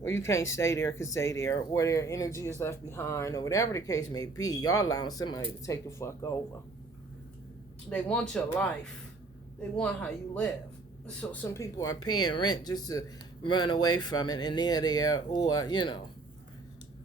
Or you can't stay there because they there, or their energy is left behind, or whatever the case may be. Y'all allowing somebody to take the fuck over. They want your life. They want how you live. So some people are paying rent just to run away from it, and they're there, or,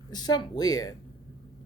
it's something weird.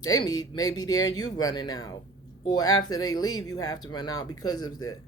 They may be there and you running out. Or after they leave, you have to run out because of the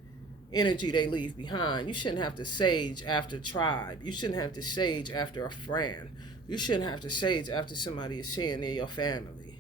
energy they leave behind. You shouldn't have to sage after tribe. You shouldn't have to sage after a friend. You shouldn't have to sage after somebody is saying they're your family.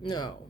No.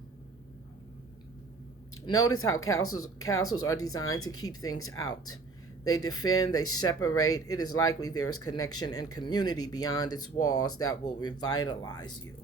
Notice how castles are designed to keep things out. They defend, they separate. It is likely there is connection and community beyond its walls that will revitalize you.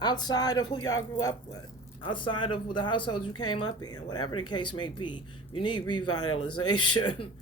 Outside of who y'all grew up with, outside of the households you came up in, whatever the case may be, you need revitalization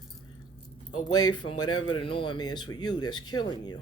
away from whatever the norm is for you that's killing you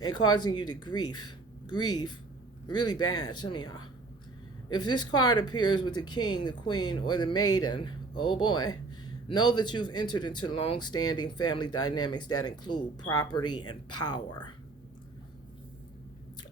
and causing you to grieve really bad. Some of y'all. If this card appears with the king, the queen, or the maiden, oh boy, know that you've entered into long-standing family dynamics that include property and power.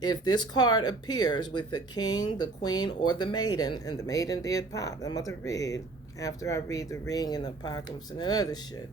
If this card appears with the king, the queen, or the maiden, and the maiden did pop, I'm about to read after I read the ring and the apocalypse and the other shit.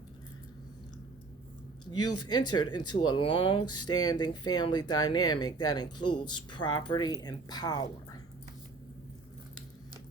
You've entered into a long-standing family dynamic that includes property and power.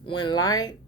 When light,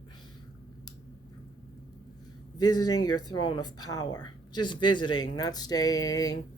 visiting your throne of power. Just visiting, not staying.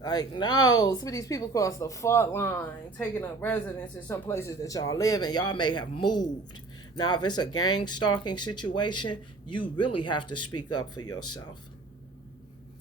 Like, no, some of these people cross the fault line, taking up residence in some places that y'all live in. Y'all may have moved. Now, if it's a gang stalking situation, you really have to speak up for yourself.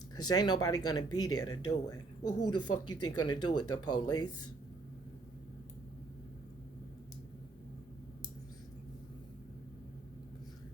Because ain't nobody going to be there to do it. Well, who the fuck you think going to do it? The police?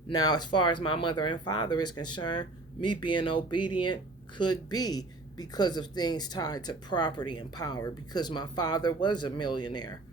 Now, as far as my mother and father is concerned, me being obedient could be because of things tied to property and power, because my father was a millionaire.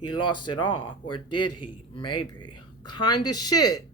He lost it all, or did he? Maybe. Kind of shit.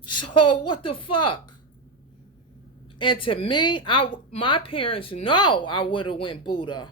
So what the fuck? And to me, my parents know I would have went Buddha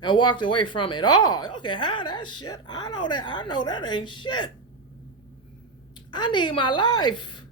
and walked away from it all. Okay, how that shit? I know that ain't shit. I need my life.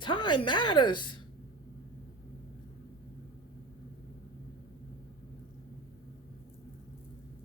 Time matters.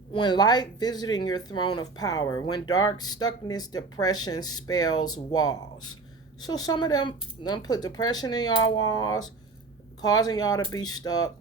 When light visiting your throne of power, when dark, stuckness, depression spells walls. So some of them put depression in y'all walls, causing y'all to be stuck,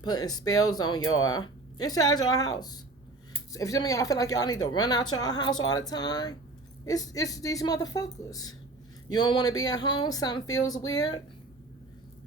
putting spells on y'all inside your house. So if some of y'all feel like y'all need to run out your house all the time, it's these motherfuckers. You don't want to be at home, something feels weird,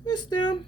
it's them.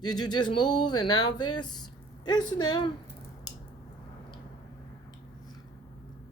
Did you just move and now this? It's them.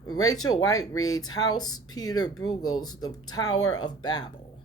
Rachel White reads House Peter Bruegel's The Tower of Babel.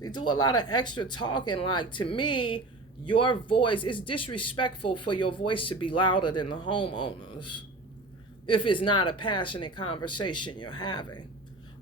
They do a lot of extra talking. Like, to me, your voice is disrespectful for your voice to be louder than the homeowners if it's not a passionate conversation you're having.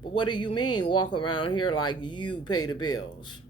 But what do you mean walk around here like you pay the bills?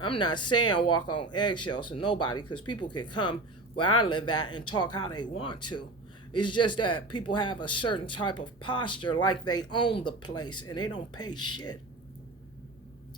I'm not saying walk on eggshells to nobody, because people can come where I live at and talk how they want to. It's just that people have a certain type of posture like they own the place and they don't pay shit.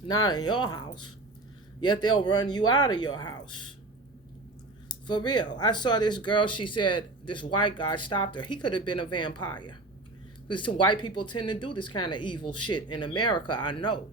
Not in your house. Yet they'll run you out of your house. For real. I saw this girl, she said this white guy stopped her. He could have been a vampire. Because white people tend to do this kind of evil shit in America, I know.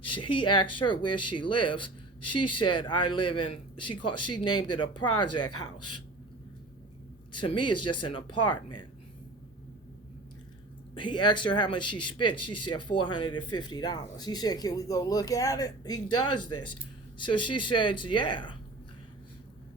He asked her where she lives. She said, I live in, she named it a project house. To me, it's just an apartment. He asked her how much she spent. She said $450. He said, can we go look at it? He does this. So she said, yeah.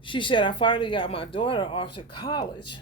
She said, I finally got my daughter off to college.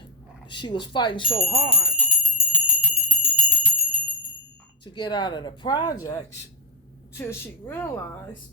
She was fighting so hard. to get out of the projects till she realized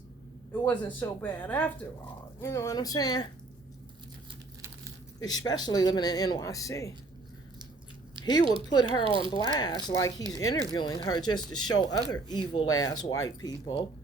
it wasn't so bad after all. You know what I'm saying? Especially living in NYC. He would put her on blast like he's interviewing her just to show other evil ass white people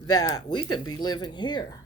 that we could be living here.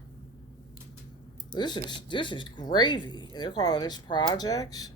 This is gravy. They're calling this projects.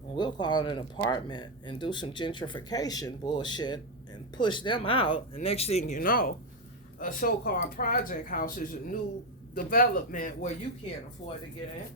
Well, we'll call it an apartment and do some gentrification bullshit and push them out. And next thing you know, a so-called project house is a new development where you can't afford to get in.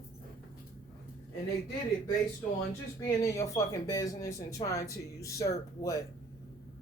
And they did it based on just being in your fucking business and trying to usurp what,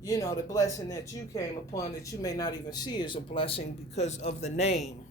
you know, the blessing that you came upon that you may not even see as a blessing because of the name.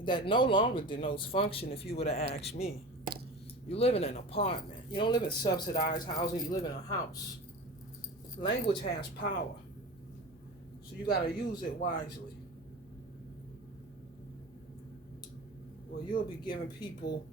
That no longer denotes function if you were to ask me. You live in an apartment. You don't live in subsidized housing. You live in a house. Language has power. So you got to use it wisely. Well, you'll be giving people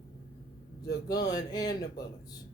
the gun and the bullets.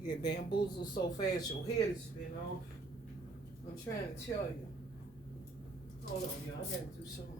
You get bamboozled so fast your head is spin off. I'm trying to tell you. Hold on, y'all. I gotta do something.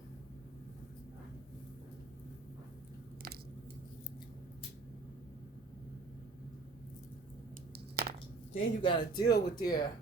Then you gotta deal with their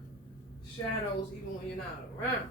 shadows even when you're not around.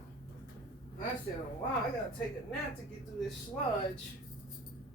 I said, oh wow, I gotta take a nap to get through this sludge.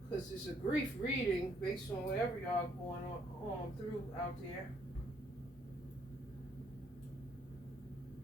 Because it's a grief reading based on whatever y'all going on through out there.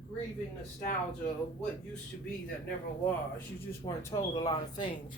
Grieving nostalgia of what used to be that never was. You just weren't told a lot of things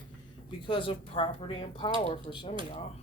because of property and power for some of y'all.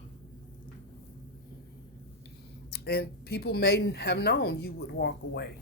And people may have known you would walk away.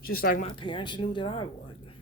Just like my parents knew that I would.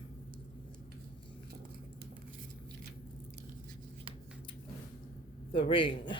The ring.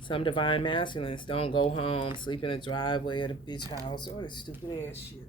Some divine masculines don't go home, sleep in the driveway at a bitch house, all this stupid ass shit.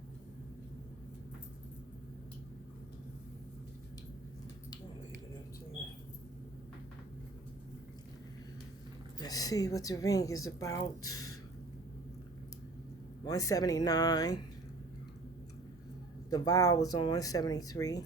Let's see what the ring is about. 179. The vow was on 173.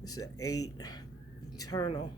This is an 8. Eternal.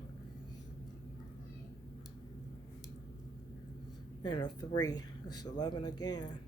And a 3. That's 11 again.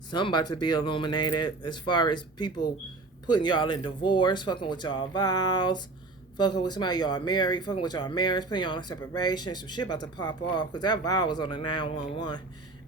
Something about to be illuminated as far as people putting y'all in divorce, fucking with y'all vows, fucking with somebody y'all married, fucking with y'all marriage, putting y'all in separation. Some shit about to pop off because that vow was on a 911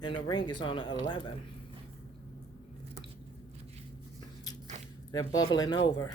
and the ring is on a 11. They're bubbling over.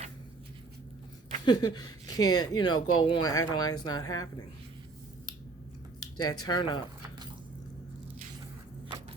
Can't, go on acting like it's not happening. That turn up.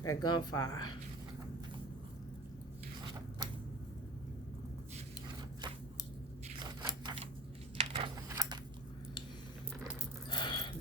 That gunfire.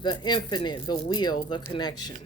The infinite, the wheel, the connection.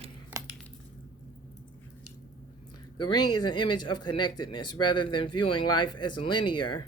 The ring is an image of connectedness rather than viewing life as linear.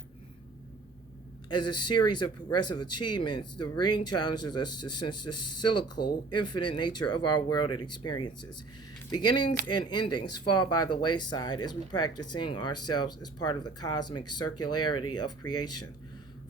As a series of progressive achievements, the ring challenges us to sense the cyclical, infinite nature of our world and experiences. Beginnings and endings fall by the wayside as we practice seeing ourselves as part of the cosmic circularity of creation.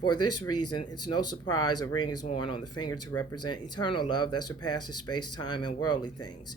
For this reason, it's no surprise a ring is worn on the finger to represent eternal love that surpasses space, time, and worldly things.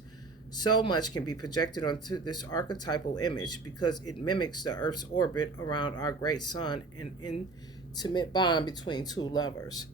So much can be projected onto this archetypal image because it mimics the Earth's orbit around our great sun, an intimate bond between two lovers.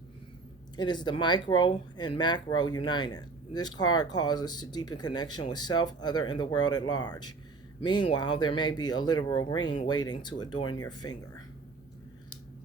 It is the micro and macro united. This card calls us to deepen connection with self, other, and the world at large. Meanwhile, there may be a literal ring waiting to adorn your finger.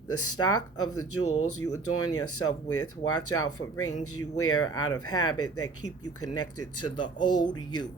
The stock of the jewels you adorn yourself with, watch out for rings you wear out of habit that keep you connected to the old you.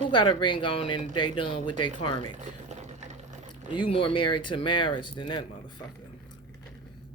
Who got a ring on and they done with their karmic? You more married to marriage than that motherfucker.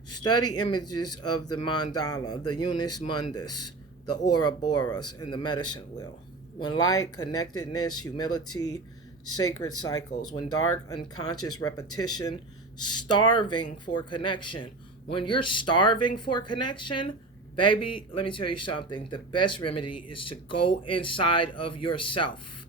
Study images of the mandala, the unus mundus, the Ouroboros, and the medicine wheel. When light, connectedness, humility, sacred cycles. When dark, unconscious repetition, starving for connection. When you're starving for connection, baby, let me tell you something. The best remedy is to go inside of yourself,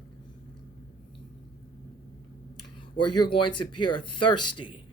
or you're going to appear thirsty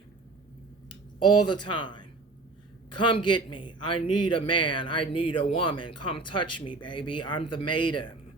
all the time. Come get me. I need a man. I need a woman. Come touch me, baby. I'm the maiden.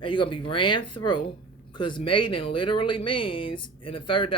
And you're going to be ran through, because maiden literally means, in the second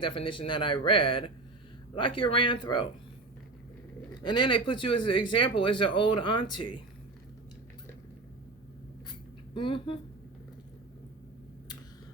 definition that I read, like you're ran through. And then they put you as an example as an old auntie.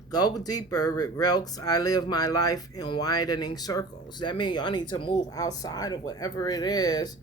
Go deeper with Relks. I live my life in widening circles. That means y'all need to move outside of whatever it is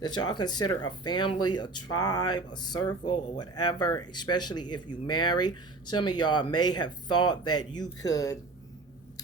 that y'all consider a family, a tribe, a circle, or whatever, especially if you marry. Some of y'all may have thought that you could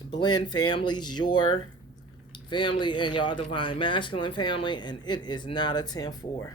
blend families, your family and y'all divine masculine family, and it is not a 10-4.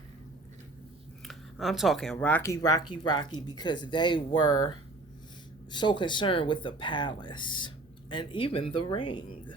I'm talking rocky, because they were so concerned with the palace and even the ring.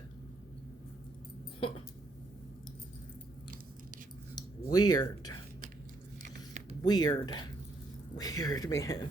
Weird, man.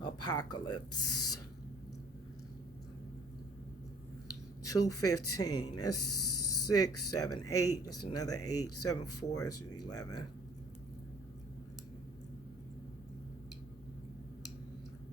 Apocalypse. 215. That's 6, 7, 8. That's another 8. 7, 4 is 11.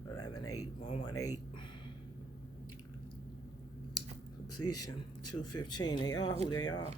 11, 8, 118. Completion. 215. They are who they are.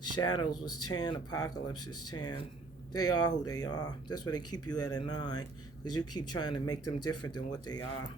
Shadows was 10. Apocalypse is 10. They are who they are. That's why they keep you at a 9. Because you keep trying to make them different than what they are.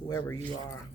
Whoever you are.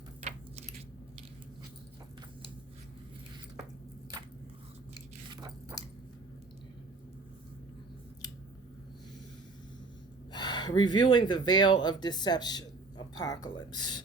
Reviewing the veil of deception. Apocalypse.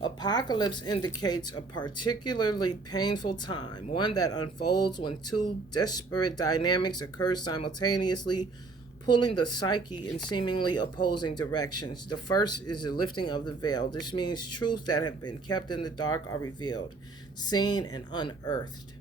Apocalypse indicates a particularly painful time, one that unfolds when two disparate dynamics occur simultaneously, pulling the psyche in seemingly opposing directions. The first is the lifting of the veil. This means truths that have been kept in the dark are revealed, seen, and unearthed.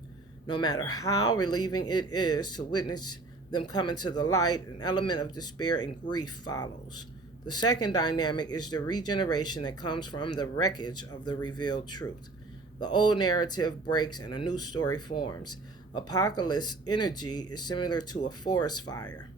No matter how relieving it is to witness them come into the light, an element of despair and grief follows. The second dynamic is the regeneration that comes from the wreckage of the revealed truth. The old narrative breaks and a new story forms. Apocalypse energy is similar to a forest fire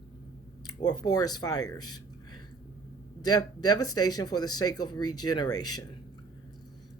or forest fires. Devastation for the sake of regeneration.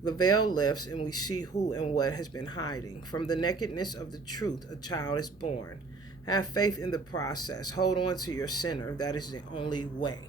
The veil lifts and we see who and what has been hiding. From the nakedness of the truth, a child is born. Have faith in the process. Hold on to your center. That is the only way.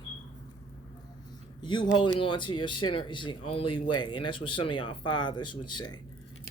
You holding on to your center is the only way. And that's what some of y'all fathers would say.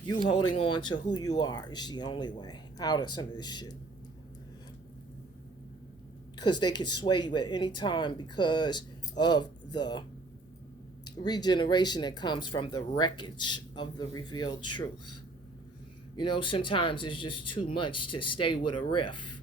You holding on to who you are is the only way out of some of this shit. Because they can sway you at any time because of the regeneration that comes from the wreckage of the revealed truth. You know, sometimes it's just too much to stay with a riff.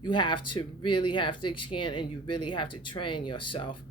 You have to really have thick skin, and you really have to train yourself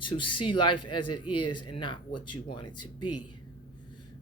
to see life as it is and not what you want it to be.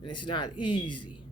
And it's not easy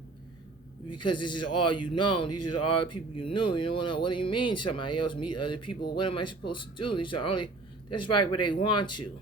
because this is all you know. These are all the people you knew. You don't know, what do you mean somebody else meet other people? What am I supposed to do? These are only, that's right where they want you.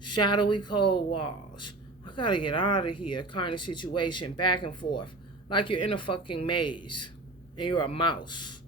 Shadowy cold walls. I gotta get out of here kind of situation, back and forth. Like you're in a fucking maze and you're a mouse.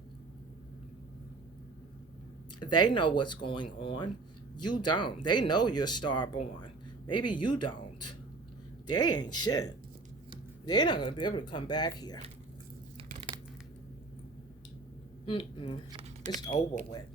They know what's going on. You don't. They know you're starborn. Maybe you don't. They ain't shit. They're not going to be able to come back here. It's over with.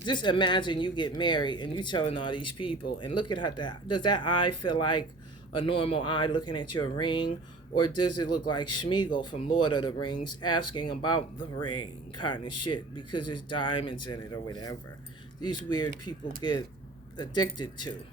Just imagine you get married and you telling all these people, and look at how that, does that eye feel like a normal eye looking at your ring? Or does it look like Schmeagol from Lord of the Rings asking about the ring kind of shit because there's diamonds in it or whatever? These weird people get addicted to.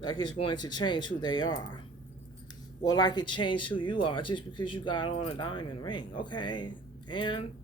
Like it's going to change who they are. Well, like it changed who you are just because you got on a diamond ring. Okay. And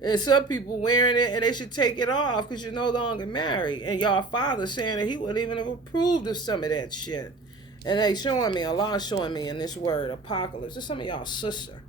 and some people wearing it and they should take it off because you're no longer married. And y'all father saying that he wouldn't even have approved of some of that shit. And they showing me, Allah's showing me in this word, apocalypse. It's some of y'all sister.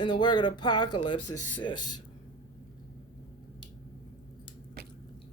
And the word of apocalypse is sis.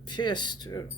Piss too.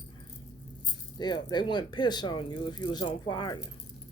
They wouldn't piss on you if you was on fire.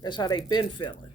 That's how they been feeling.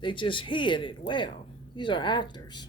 They just hid it well. These are actors.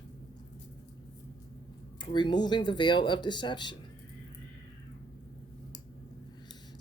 Removing the veil of deception.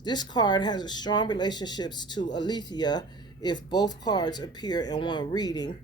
This card has a strong relationships to Aletheia. If both cards appear in one reading,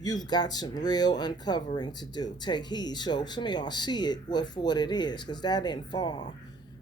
you've got some real uncovering to do. Take heed. So some of y'all see it for what it is, because that didn't fall.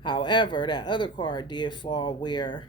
However, that other card did fall where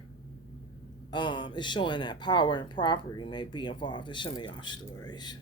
it's showing that power and property may be involved in some of y'all stories.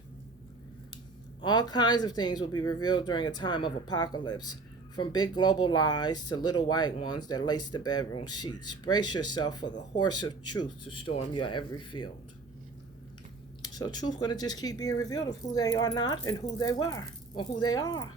All kinds of things will be revealed during a time of apocalypse, from big global lies to little white ones that lace the bedroom sheets. Brace yourself for the horse of truth to storm your every field. So truth going to just keep being revealed of who they are not and who they were, or who they are.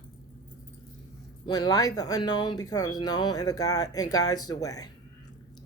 When light, the unknown becomes known and guides the way.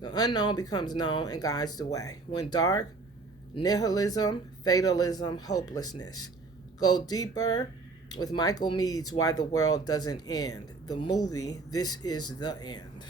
The unknown becomes known and guides the way. When dark, nihilism, fatalism, hopelessness. Go deeper with Michael Mead's Why the World Doesn't End. The movie, This Is the End.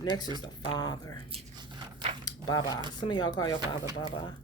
Next is the father. Baba. Some of y'all call your father Baba.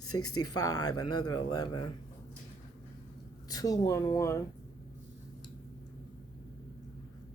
$65, another 11. 211.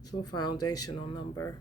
It's a foundational number.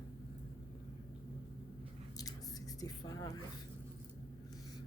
65.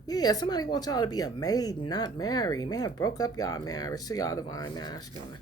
Yeah, somebody wants y'all to be a maid, not married. May have broke up y'all marriage to y'all divine masculine.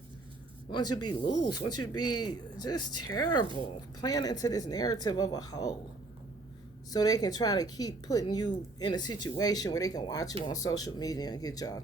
Wants you to be loose. Wants you to be just terrible. Playing into this narrative of a hoe. So they can try to keep putting you in a situation where they can watch you on social media and get y'all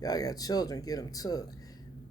got children, get them took.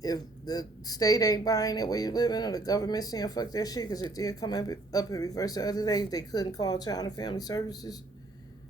If the state ain't buying it where you living, or the government saying fuck that shit, because it did come up in reverse the other day, they couldn't call Child and Family Services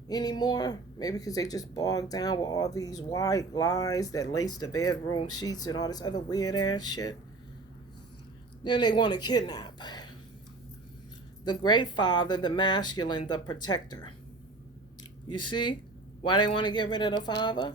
anymore. Maybe because they just bogged down with all these white lies that lace the bedroom sheets and all this other weird ass shit. Then they want to kidnap. The great father, the masculine, the protector. You see why they want to get rid of the father?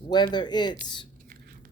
Whether it's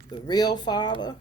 the real father,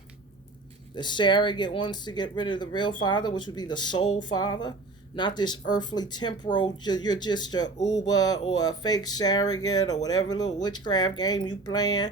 the surrogate wants to get rid of the real father, which would be the soul father, not this earthly temporal, you're just a Uber or a fake surrogate or whatever little witchcraft game you playing.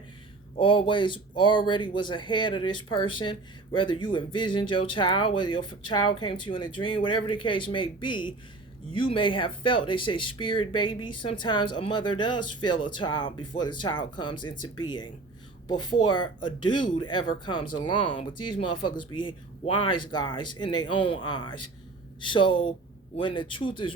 Always already was ahead of this person, whether you envisioned your child, whether your child came to you in a dream, whatever the case may be, you may have felt, they say spirit baby, sometimes a mother does feel a child before the child comes into being, before a dude ever comes along. But these motherfuckers be wise guys in their own eyes. So when the truth is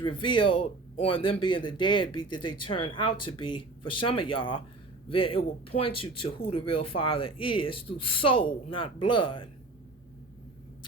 revealed on them being the deadbeat that they turn out to be, for some of y'all, then it will point you to who the real father is through soul, not blood.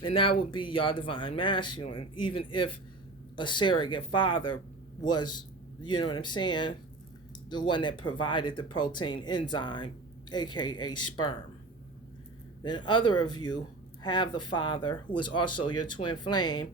And that would be your divine masculine, even if a surrogate father was, you know what I'm saying, the one that provided the protein enzyme, aka sperm. Then other of you have the father who is also your twin flame,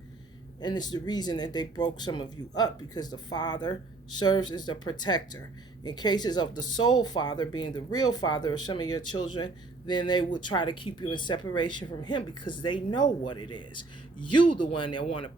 and it's the reason that they broke some of you up, because the father serves as the protector. In cases of the soul father being the real father of some of your children, then they would try to keep you in separation from him because they know what it is. You, the one that want to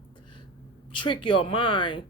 trick your mind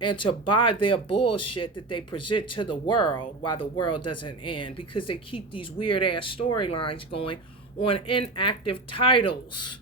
and to buy their bullshit that they present to the world while the world doesn't end, because they keep these weird ass storylines going on inactive titles.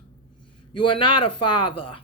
You are not a father.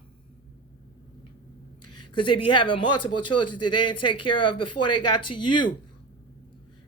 Because they be having multiple children that they didn't take care of before they got to you.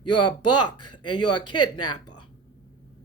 You're a buck and you're a kidnapper.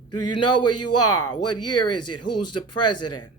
Do you know where you are? What year is it? Who's the president?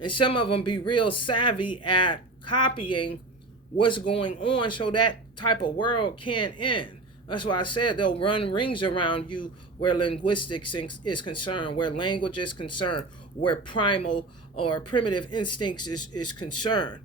And some of them be real savvy at copying what's going on so that type of world can't end. That's why I said they'll run rings around you where linguistics is concerned, where language is concerned, where primal or primitive instincts is concerned,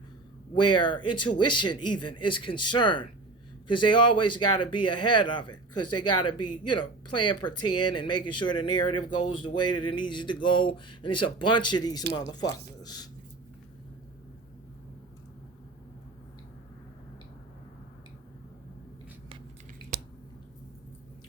where intuition even is concerned. Because they always got to be ahead of it. Because they got to be, playing pretend and making sure the narrative goes the way that it needs to go. And it's a bunch of these motherfuckers.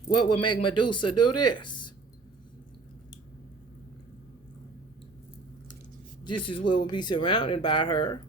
What would make Medusa do this? This is what would be surrounded by her.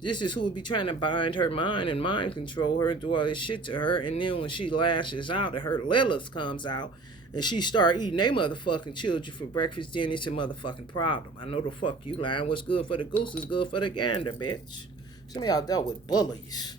This is who would be trying to bind her mind and mind control her and do all this shit to her. And then when she lashes out and her Lilith comes out and she start eating they motherfucking children for breakfast, then it's a motherfucking problem. I know the fuck you lying. What's good for the goose is good for the gander, bitch. Some of y'all dealt with bullies.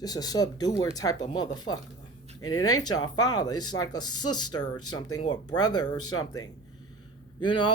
Just a subduer type of motherfucker. And it ain't your father. It's like a sister or something, or a brother or something.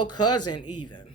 Cousin even.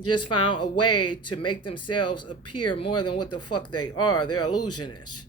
Just found a way to make themselves appear more than what the fuck they are. They're illusionists.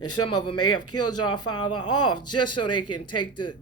And some of them may have killed your father off just so they can take the,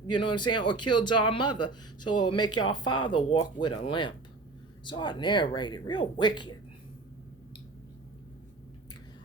or killed your mother so it will make your father walk with a limp. It's all narrated, real wicked.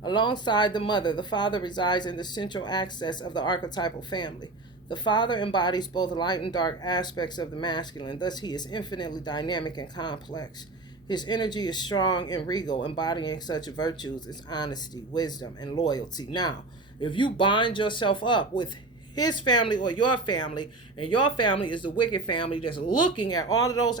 Alongside the mother, the father resides in the central axis of the archetypal family. The father embodies both light and dark aspects of the masculine, thus he is infinitely dynamic and complex. His energy is strong and regal, embodying such virtues as honesty, wisdom, and loyalty. Now, if you bind yourself up with his family or your family, and your family is the wicked family that's looking at all of those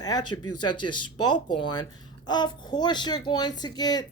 attributes I just spoke on, of course you're going to get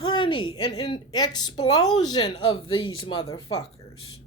an explosion of these motherfuckers.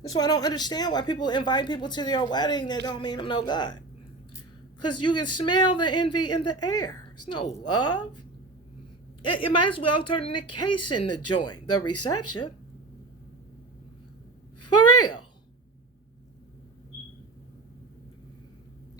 That's why I don't understand why people invite people to their wedding that don't mean them no good. Because you can smell the envy in the air. It's no love. It might as well turn into case in the joint, the reception. For real.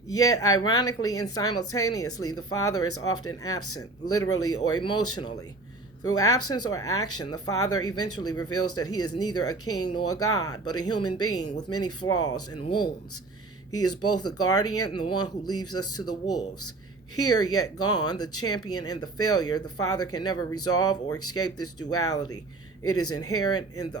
Yet, ironically and simultaneously, the father is often absent, literally or emotionally. Through absence or action, the father eventually reveals that he is neither a king nor a god, but a human being with many flaws and wounds. He is both the guardian and the one who leaves us to the wolves. Here, yet gone, the champion and the failure, the father can never resolve or escape this duality. It is inherent in the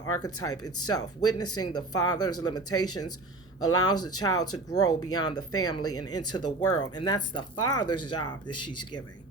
archetype itself. Witnessing the father's limitations allows the child to grow beyond the family and into the world. And that's the father's job that she's giving,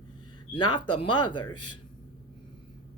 not the mother's.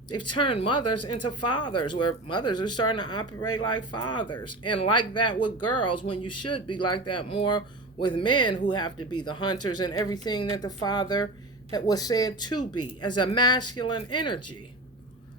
They've turned mothers into fathers, where mothers are starting to operate like fathers. And like that with girls, when you should be like that more with men who have to be the hunters and everything that the father that was said to be as a masculine energy.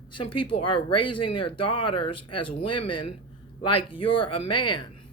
Some people are raising their daughters as women like you're a man.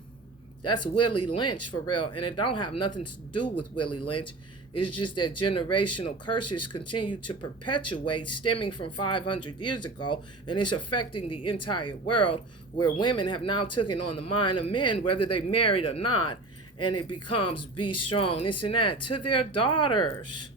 That's Willie Lynch for real. And it don't have nothing to do with Willie Lynch. It's just that generational curses continue to perpetuate, stemming from 500 years ago, and it's affecting the entire world, where women have now taken on the mind of men, whether they married or not, and it becomes be strong, this and that, to their daughters.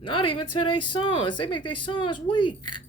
Not even to their sons. They make their sons weak.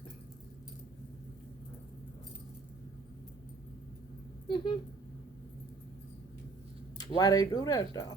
Why they do that, though?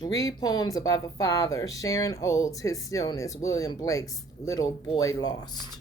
Read poems about the father. Sharon Olds, His Stillness. William Blake's Little Boy Lost.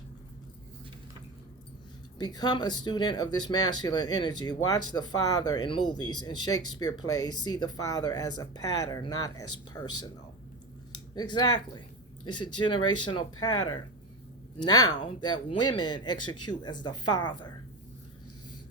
Become a student of this masculine energy. Watch the father in movies and Shakespeare plays. See the father as a pattern, not as personal. Exactly. It's a generational pattern now that women execute as the father.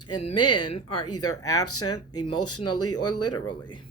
And men are either absent emotionally or literally.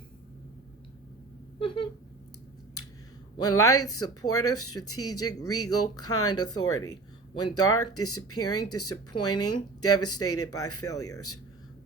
When light, supportive, strategic, regal, kind authority. When dark, disappearing, disappointing, devastated by failures.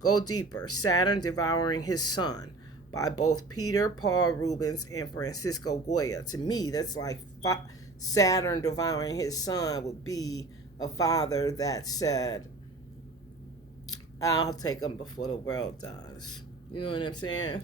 Go deeper. Saturn devouring his son, by both Peter, Paul Rubens, and Francisco Goya. To me, that's like Saturn devouring his son would be a father that said, I'll take him before the world does. You know what I'm saying?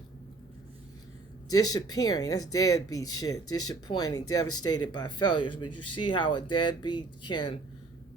Disappearing, that's deadbeat shit. Disappointing, devastated by failures. But you see how a deadbeat can,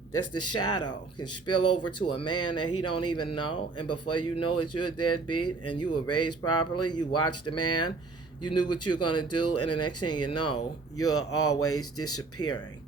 that's the shadow, can spill over to a man that he don't even know. And before you know it, you're a deadbeat. And you were raised properly. You watched the man. You knew what you're going to do. And the next thing you know, you're always disappearing.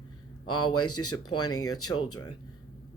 Always disappointing your children.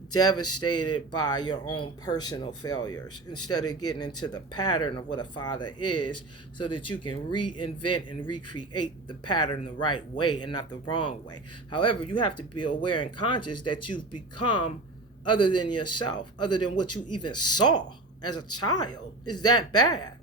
Devastated by your own personal failures, instead of getting into the pattern of what a father is, so that you can reinvent and recreate the pattern the right way and not the wrong way. However, you have to be aware and conscious that you've become other than yourself, other than what you even saw as a child. Is that bad?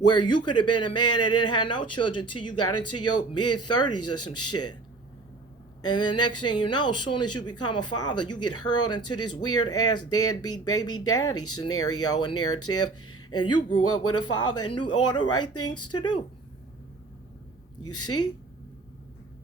Where you could have been a man that didn't have no children till you got into your mid-30s or some shit. And the next thing you know, as soon as you become a father, you get hurled into this weird-ass deadbeat baby daddy scenario and narrative, and you grew up with a father and knew all the right things to do. You see?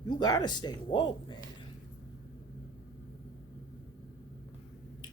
You gotta stay woke, man.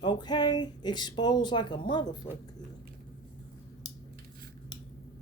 Okay? Exposed like a motherfucker.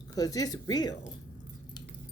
Because it's real.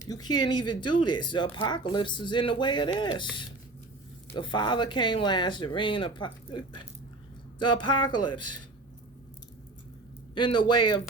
You can't even do this. The apocalypse is in the way of this. The Father came last, the ring, the apocalypse. In the way of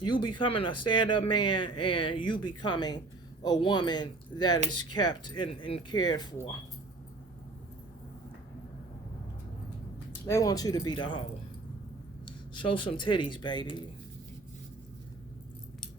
you becoming a stand-up man and you becoming a woman that is kept and cared for. They want you to be the hoe. Show some titties, baby.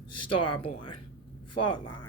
Starborn. Fault line.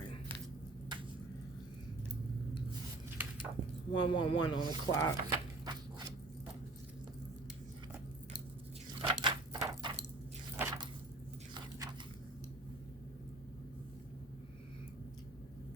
111 on the clock.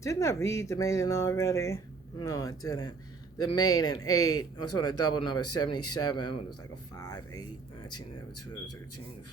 Didn't I read the maiden already? No, I didn't. The maiden 8 was on a double number 77. It was like a 5, 8, 19, 11, 12, 13.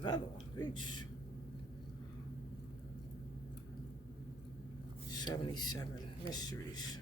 Another one. Each. 77 mysteries.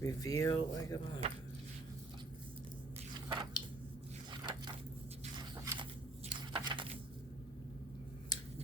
Revealed like a month.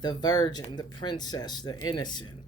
The virgin, the princess, the innocent.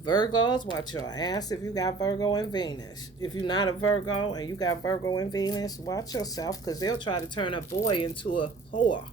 Virgos, watch your ass if you got Virgo and Venus. If you're not a Virgo and you got Virgo and Venus, watch yourself, because they'll try to turn a boy into a whore.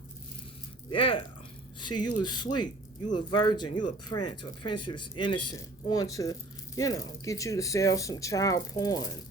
Yeah. See, you was sweet. You a virgin. You a prince or a princess, innocent. Want to, get you to sell some child porn.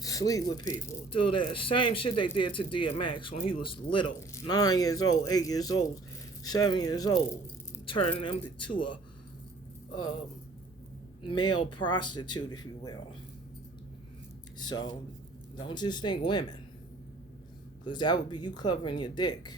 Sleep with people. Do that same shit they did to DMX when he was little. 9 years old, 8 years old, 7 years old. Turning them to a male prostitute, if you will. So, don't just think women. Because that would be you covering your dick.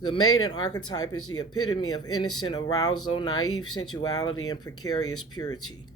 The maiden archetype is the epitome of innocent arousal, naive sensuality, and precarious purity.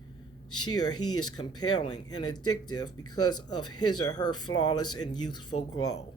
She or he is compelling and addictive because of his or her flawless and youthful glow.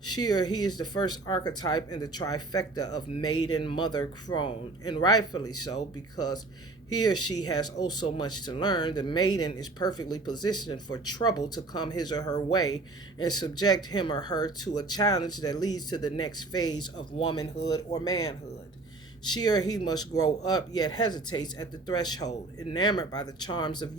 She or he is the first archetype in the trifecta of maiden, mother, crone, and rightfully so, because he or she has oh so much to learn. The maiden is perfectly positioned for trouble to come his or her way and subject him or her to a challenge that leads to the next phase of womanhood or manhood. She or he must grow up, yet hesitates at the threshold, enamored by the charms of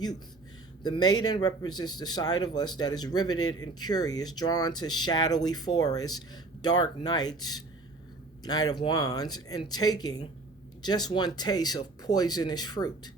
youth. The maiden represents the side of us that is riveted and curious, drawn to shadowy forests, dark nights, Knight of Wands, and taking just one taste of poisonous fruit.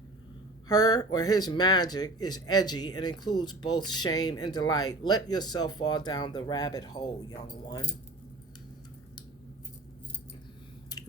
Her or his magic is edgy and includes both shame and delight. Let yourself fall down the rabbit hole, young one.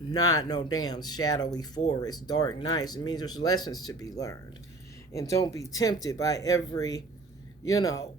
Not no damn shadowy forest, dark nights. It means there's lessons to be learned. And don't be tempted by every,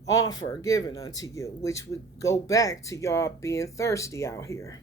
offer given unto you, which would go back to y'all being thirsty out here.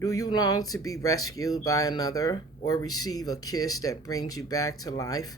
Do you long to be rescued by another or receive a kiss that brings you back to life?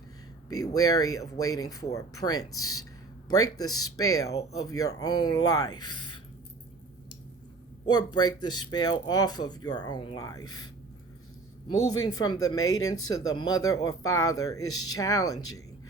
Be wary of waiting for a prince. Break the spell of your own life, or break the spell off of your own life. Moving from the maiden to the mother or father is challenging.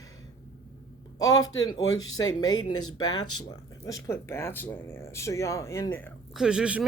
Often, or you say maiden is bachelor. Let's put bachelor in there so y'all in there. Because it's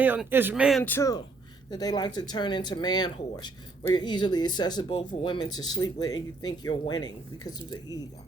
men too that they like to turn into man horse, where you're easily accessible for women to sleep with and you think you're winning because of the ego.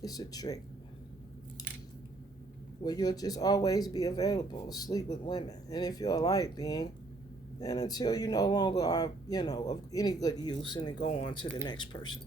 It's a trick where you'll just always be available to sleep with women. And if you're a light being, then until you no longer are, of any good use, and then go on to the next person.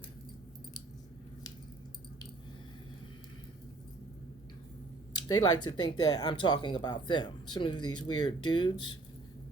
They like to think that I'm talking about them. Some of these weird dudes,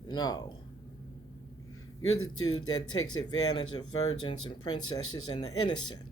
no. You're the dude that takes advantage of virgins and princesses and the innocent.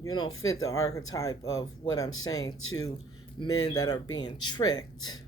You don't fit the archetype of what I'm saying to men that are being tricked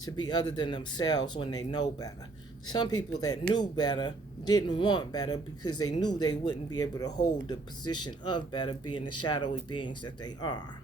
to be other than themselves when they know better. Some people that knew better didn't want better because they knew they wouldn't be able to hold the position of better, being the shadowy beings that they are.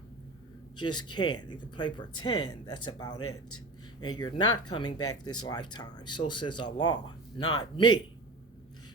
Just can't. You can play pretend, that's about it. And you're not coming back this lifetime. So says Allah, not me.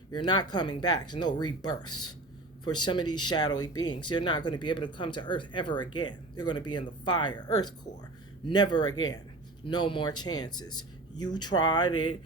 You're not coming back. There's no rebirth. For some of these shadowy beings, they're not going to be able to come to earth ever again. They're going to be in the fire, earth core. Never again. No more chances. You tried it,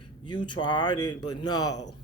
but no.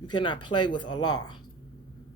You cannot play with Allah.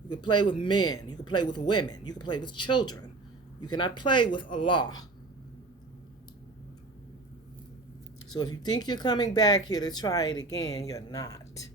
You can play with men. You can play with women. You can play with children. You cannot play with Allah. So if you think you're coming back here to try it again, you're not.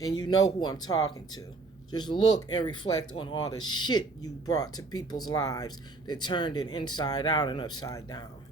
And you know who I'm talking to. Just look and reflect on all the shit you brought to people's lives that turned it inside out and upside down.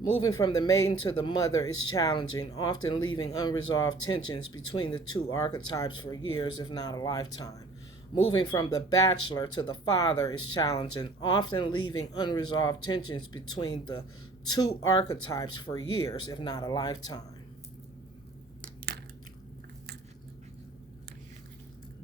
Moving from the maiden to the mother is challenging, often leaving unresolved tensions between the two archetypes for years, if not a lifetime. Moving from the bachelor to the father is challenging, often leaving unresolved tensions between the two archetypes for years, if not a lifetime.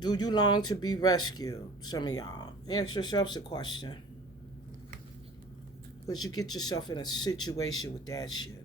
Do you long to be rescued? Some of y'all. Ask yourselves a question. Because you get yourself in a situation with that shit.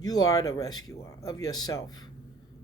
You are the rescuer of yourself.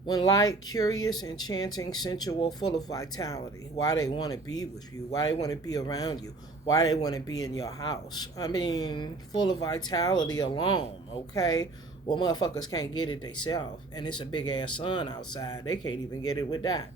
When light, curious, enchanting, sensual, full of vitality. Why they want to be with you. Why they want to be around you. Why they want to be in your house. I mean, full of vitality alone, okay? Well, motherfuckers can't get it themselves. And it's a big-ass sun outside. They can't even get it with that.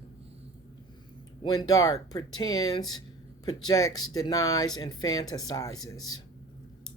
When dark, pretends, projects, denies, and fantasizes.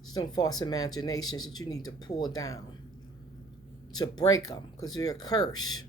Some false imaginations that you need to pull down. To break them. Because they're a curse.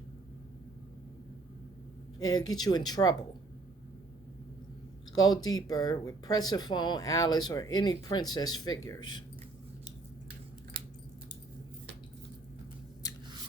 And it'll get you in trouble. Go deeper with Persephone, Alice, or any princess figures.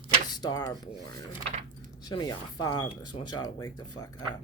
Starborn. Some of y'all fathers want y'all to wake the fuck up.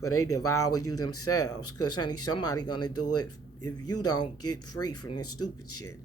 For they devour you themselves. Because, honey, somebody going to do it if you don't get free from this stupid shit.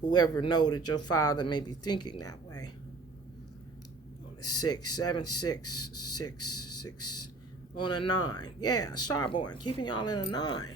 Whoever know that your father may be thinking that way. On a 6, 7, 6, 6, 6. On a 9. Yeah, Starborn. Keeping y'all in a 9.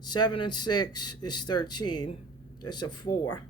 7 and 6 is 13. That's a 4.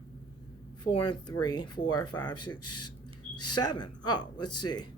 4 and 3. 4, 5, 6, 7. Oh, let's see.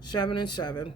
7 and 7.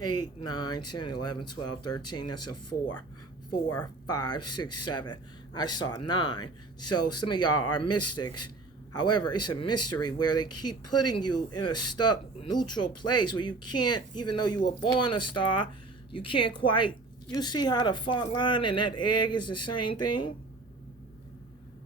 8, 9, 10, 11, 12, 13. That's a 4. 4, 5, 6, 7. I saw 9. So some of y'all are mystics. However, it's a mystery where they keep putting you in a stuck neutral place where you can't, even though you were born a star, you can't quite, you see how the fault line and that egg is the same thing?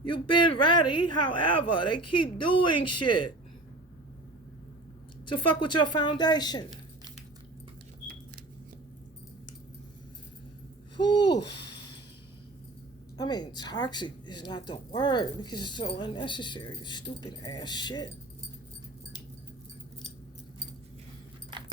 You've been ready, however, they keep doing shit to fuck with your foundation. Whew. I mean, toxic is not the word because it's so unnecessary. It's stupid ass shit.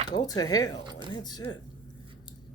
go to hell, and that's it.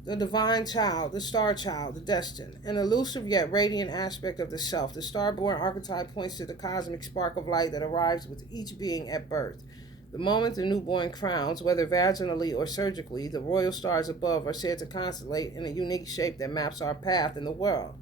The divine child, the star child, the destined, an elusive yet radiant aspect of the self. The star-born archetype points to the cosmic spark of light that arrives with each being at birth. The moment the newborn crowns, whether vaginally or surgically, the royal stars above are said to constellate in a unique shape that maps our path in the world.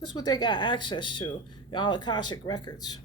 That's what they got access to, y'all Akashic records.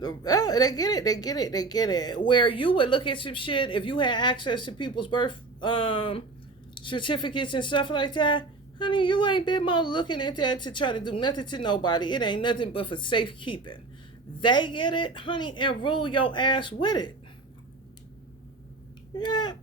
They get it. Where you would look at some shit if you had access to people's birth certificates and stuff like that, honey, you ain't been more looking at that to try to do nothing to nobody. It ain't nothing but for safekeeping. They get it, honey, and rule your ass with it. Yeah.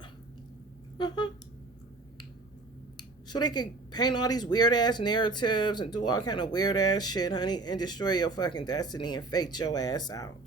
So they can paint all these weird ass narratives and do all kind of weird ass shit, honey, and destroy your fucking destiny and fake your ass out.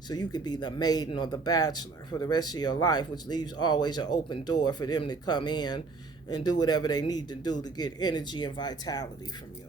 So you could be the maiden or the bachelor for the rest of your life, which leaves always an open door for them to come in and do whatever they need to do to get energy and vitality from you.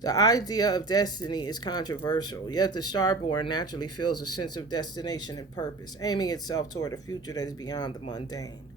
The idea of destiny is controversial, yet the starborn naturally feels a sense of destination and purpose, aiming itself toward a future that is beyond the mundane.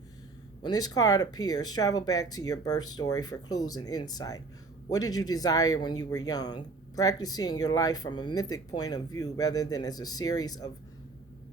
When this card appears, travel back to your birth story for clues and insight. What did you desire when you were young? Practice seeing your life from a mythic point of view rather than as a series of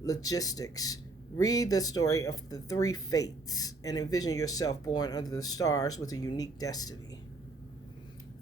logistics. Read the story of the 3 fates and envision yourself born under the stars with a unique destiny.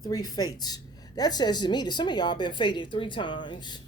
3 fates. That says to me that some of y'all been fated 3 times.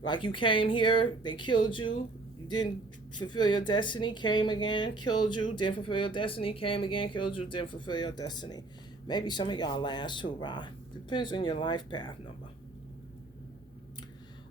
Like you came here, they killed you, you didn't fulfill your destiny, came again, killed you, didn't fulfill your destiny, came again, killed you, didn't fulfill your destiny. Maybe some of y'all last too, right? Depends on your life path number.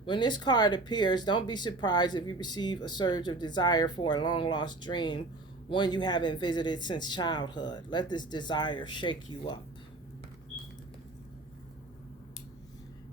When this card appears, don't be surprised if you receive a surge of desire for a long-lost dream, one you haven't visited since childhood. Let this desire shake you up.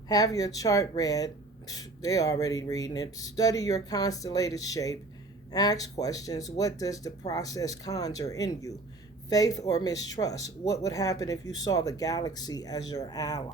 Have your chart read. They already reading it. Study your constellated shape. Ask questions. What does the process conjure in you? Faith or mistrust? What would happen if you saw the galaxy as your ally?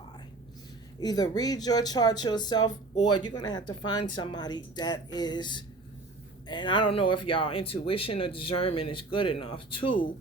Either read your chart yourself, or you're going to have to find somebody that is, and I don't know if y'all intuition or discernment is good enough to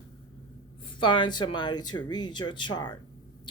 find somebody to read your chart.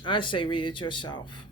I say read it yourself.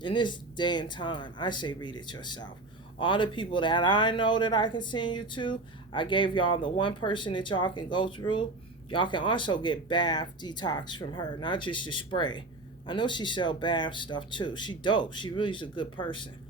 In this day and time, I say read it yourself. All the people that I know that I can send you to, I gave y'all the one person that y'all can go through. Y'all can also get bath detox from her, not just the spray. I know she sell bath stuff too. She dope. She really is a good person.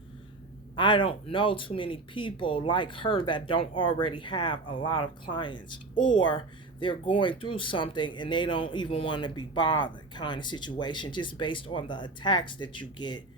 I don't know too many people like her that don't already have a lot of clients, or they're going through something and they don't even want to be bothered kind of situation, just based on the attacks that you get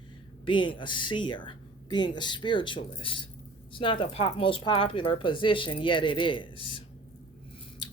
being a seer, being a spiritualist. It's not the most popular position, yet it is.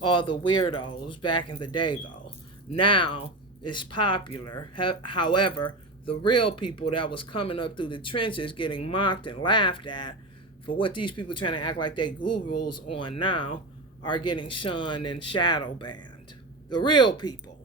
All the weirdos back in the day, though. Now it's popular. However, the real people that was coming up through the trenches getting mocked and laughed at for what these people trying to act like they gurus on now are getting shunned and shadow banned. The real people.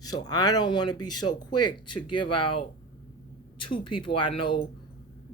So I don't want to be so quick to give out 2 people I know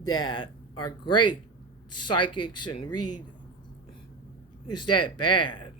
that are great psychics and read. It's that bad.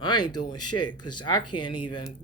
I ain't doing shit because I can't even,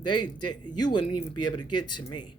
you wouldn't even be able to get to me.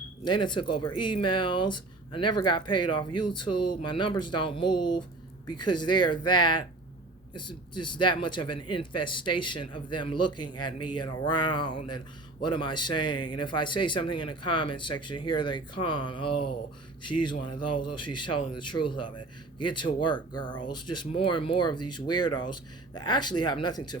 Then it took over emails. I never got paid off YouTube. My numbers don't move because it's just that much of an infestation of them looking at me and around and what am I saying? And if I say something in the comment section, here they come. Oh, she's one of those. Oh, she's telling the truth of it. Get to work, girls. Just more and more of these weirdos that actually have nothing to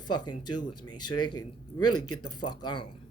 fucking do with me, so they can really get the fuck on.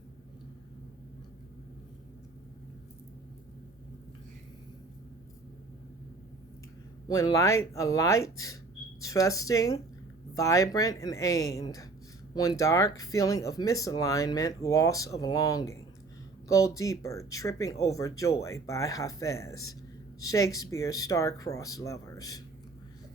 When a light, trusting, vibrant, and aimed. When dark, feeling of misalignment, loss of longing. Go deeper, tripping over joy by Hafez. Shakespeare's star-crossed lovers.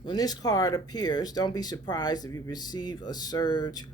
When this card appears, don't be surprised if you receive a surge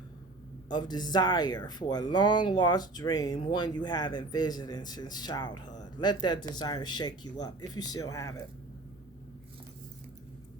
of desire for a long-lost dream, one you haven't visited since childhood. Let that desire shake you up if you still have it.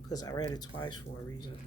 Because I read it twice for a reason.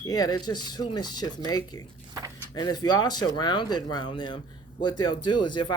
Yeah, they're just too mischief making. And if you're surrounded around them, what they'll do is if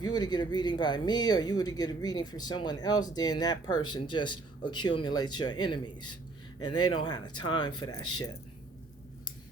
you were to get a reading by me or you were to get a reading from someone else, then that person just accumulates your enemies. And they don't have the time for that shit.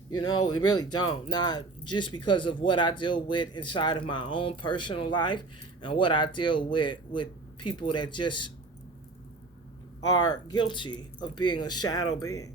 You know, they really don't. Not just because of what I deal with inside of my own personal life and what I deal with people that just are guilty of being a shadow being.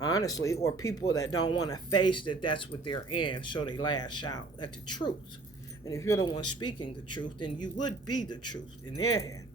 Honestly, or people that don't want to face that that's what they're in, so they lash out at the truth. And if you're the one speaking the truth, then you would be the truth in their head.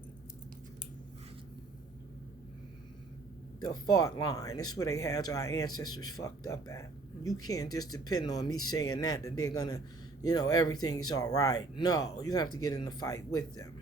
The fault line. That's where they had our ancestors fucked up at. You can't just depend on me saying that they're gonna, everything's all right. No, you have to get in the fight with them.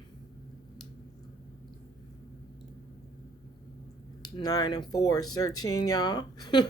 9 and 4 is 13, y'all. 10,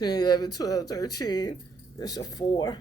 11, 12, 13. It's a 4.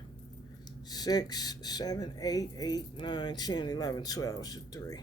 6, 7, 8, 8, 9, 10, 11, 12. It's a 3.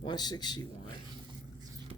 161.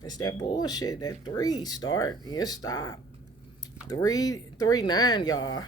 It's that bullshit. That 3 start and stop. 3, 9, y'all.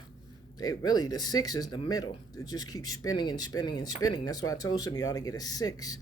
The 6 is the middle. They just keep spinning and spinning and spinning. That's why I told some of y'all to get a 6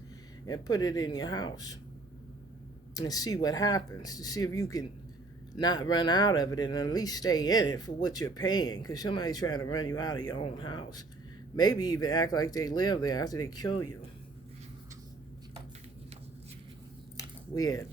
and put it in your house. And see what happens, to see if you can not run out of it and at least stay in it for what you're paying, because somebody's trying to run you out of your own house. Maybe even act like they live there after they kill you. Weird.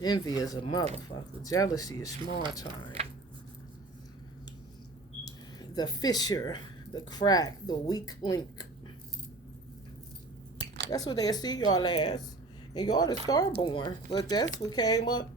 Envy is a motherfucker. Jealousy is small time. The fissure, the crack, the weak link. That's what they'll see y'all as. And y'all the starborn, but that's what came up.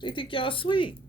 They think y'all sweet.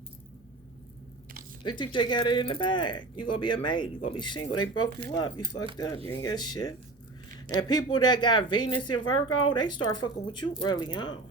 They think they got it in the bag. You gonna be a maid. You gonna be single. They broke you up. You fucked up. You ain't got shit. And people that got Venus in Virgo, they start fucking with you early on.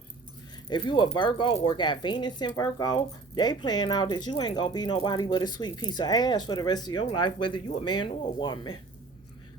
If you a Virgo or got Venus in Virgo, they playing out that you ain't gonna be nobody but a sweet piece of ass for the rest of your life, whether you a man or a woman.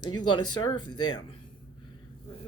And you gonna serve them.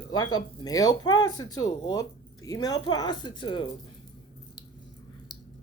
Like a male prostitute or a female prostitute.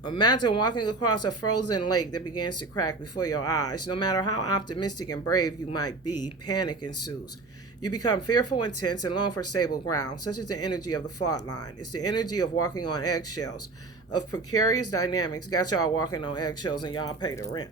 Imagine walking across a frozen lake that begins to crack before your eyes. No matter how optimistic and brave you might be, panic ensues. You become fearful and tense and long for stable ground. Such is the energy of the fault line. It's the energy of walking on eggshells, of precarious dynamics. Got y'all walking on eggshells and y'all pay the rent.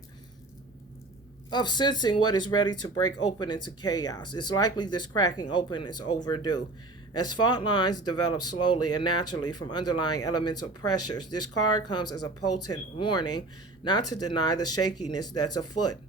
Of sensing what is ready to break open into chaos. It's likely this cracking open is overdue. As fault lines develop slowly and naturally from underlying elemental pressures, this card comes as a potent warning not to deny the shakiness that's afoot.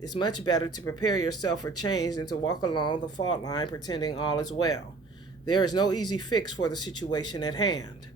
It's much better to prepare yourself for change than to walk along the fault line pretending all is well. There is no easy fix for the situation at hand.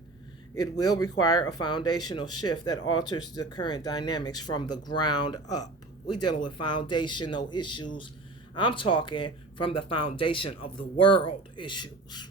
It will require a foundational shift that alters the current dynamics from the ground up. We're dealing with foundational issues. I'm talking from the foundation of the world issues.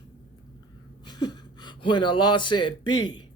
When Allah said be.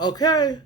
Okay?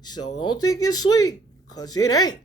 So don't think it's sweet, because it ain't.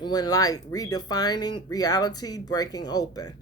When light, redefining reality, breaking open.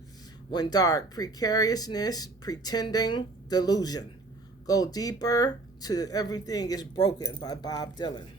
When dark, precariousness, pretending, delusion. Go deeper to everything is broken by Bob Dylan.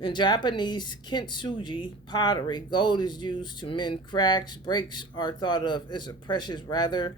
In Japanese kintsugi pottery, gold is used to mend cracks. Breaks are thought of as a precious rather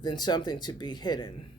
than something to be hidden.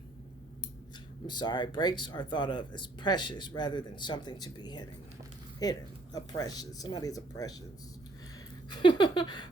Breaks are thought of as precious rather than something to be hidden. A precious. Somebody's a precious.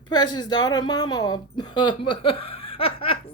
Precious daughter, mama.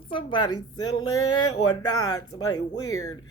Somebody silly or not. Somebody weird.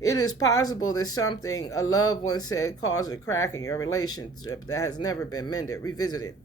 It is possible that something a loved one said caused a crack in your relationship that has never been mended. Revisit it.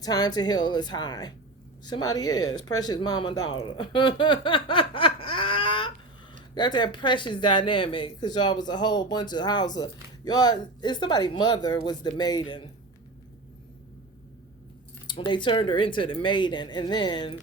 Time to heal is high. Somebody is. Precious mama daughter. Got that precious dynamic because y'all was a whole bunch of houses. Y'all, if somebody's mother was the maiden. They turned her into the maiden, and then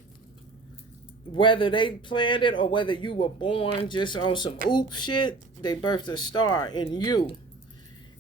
whether they planned it or whether you were born just on some oop shit, they birthed a star in you.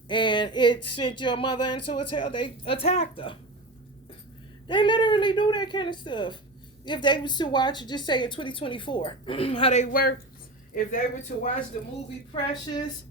and it sent your mother into a tail. They attacked her. They literally do that kind of stuff. If they was to watch, just say in 2024, how they work. If they were to watch the movie Precious,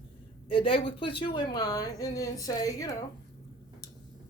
they would put you in mind and then say,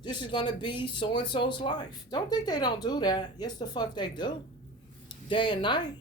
this is gonna be so and so's life. Don't think they don't do that. Yes, the fuck they do. Day and night.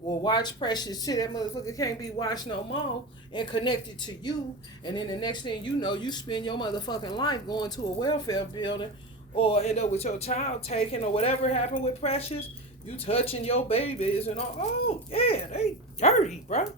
Well, watch Precious till that motherfucker can't be watched no more and connected to you. And then the next thing you know, you spend your motherfucking life going to a welfare building or end up with your child taken or whatever happened with Precious. You touching your babies and all. Oh, yeah, they dirty, bro.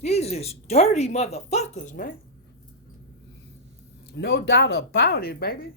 These is dirty motherfuckers, man. No doubt about it, baby.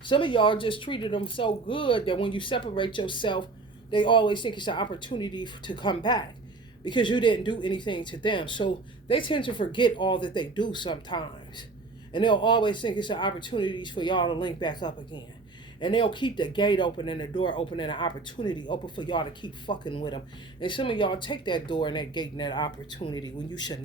Some of y'all just treated them so good that when you separate yourself, they always think it's an opportunity to come back because you didn't do anything to them. So they tend to forget all that they do sometimes. And they'll always think it's an opportunity for y'all to link back up again. And they'll keep the gate open and the door open and an opportunity open for y'all to keep fucking with them. And some of y'all take that door and that gate and that opportunity when you should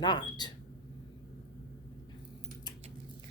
not.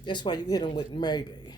That's why you hit them with maybe.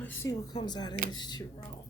Let's see what comes out of this tarot.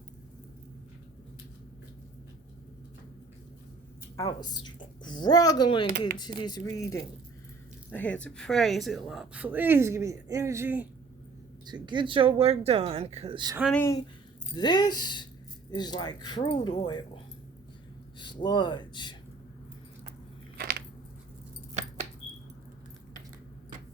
I was struggling getting to this reading. I had to pray. I said, Lord, please give me the energy to get your work done. Because, honey, this is like crude oil. Sludge.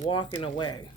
Walking away.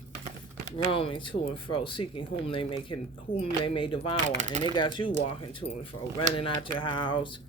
Roaming to and fro, seeking whom they may devour, and they got you walking to and fro, running out your house,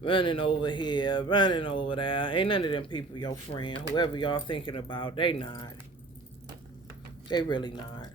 running over here, running over there. Ain't none of them people your friend. Whoever y'all thinking about, they not. They really not.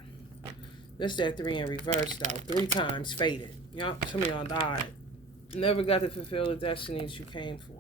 That's that 3 in reverse though. 3 times faded. Y'all, some of y'all died. Never got to fulfill the destinies you came for.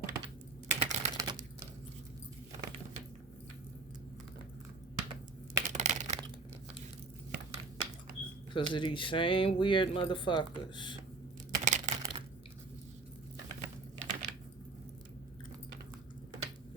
Because of these same weird motherfuckers.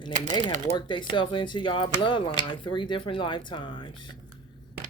And they may have worked themselves into y'all bloodline 3 different lifetimes.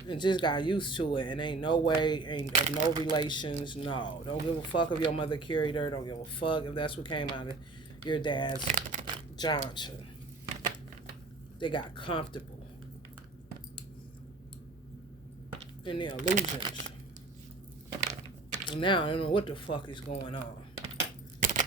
And just got used to it. And ain't no way, ain't no relations, no. Don't give a fuck if your mother carried her. Don't give a fuck if that's what came out of your dad's Johnson. They got comfortable in their illusions. And now I don't know what the fuck is going on.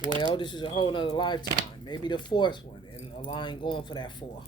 Well, this is a whole nother lifetime. Maybe the 4th one. And a line going for that 4.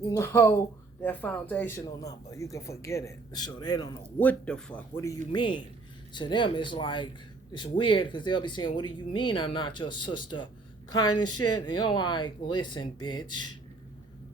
You know, that foundational number. You can forget it. So they don't know what the fuck. What do you mean? To them, it's like, it's weird because they'll be saying, what do you mean I'm not your sister? Kind of shit. And you're like, listen, bitch.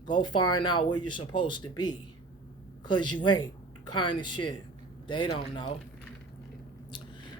Go find out where you're supposed to be. Because you ain't. Kind of shit. They don't know.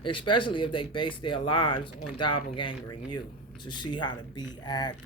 Especially if they base their lives on doppelgangering you. To see how to be, act,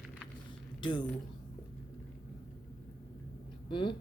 do. It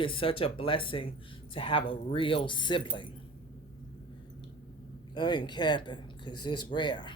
is such a blessing to have a real sibling. I ain't capping, because it's rare.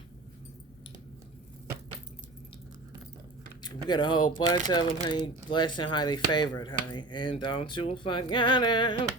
We got a whole bunch of them, honey. Blessing highly favored, honey. And don't you forget it.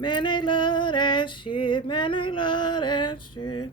Man, they love that shit. Man, they love that shit.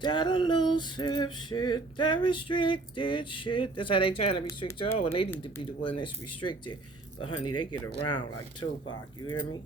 That elusive shit. That restricted shit. That's how they trying to restrict y'all when they need to be the one that's restricted. But honey, they get around like Tupac. You hear me?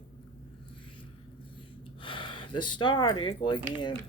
The star, there go again.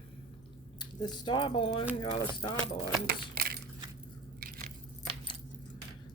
The starborn. Y'all are starborns.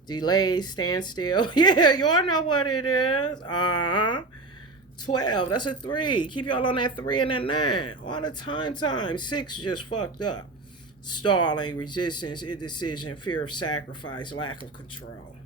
Delays, standstill. Yeah, y'all know what it is. 12, that's a 3. Keep y'all on that 3 and that 9. All the time. 6 just fucked up. stalling, resistance, indecision, fear of sacrifice, lack of control.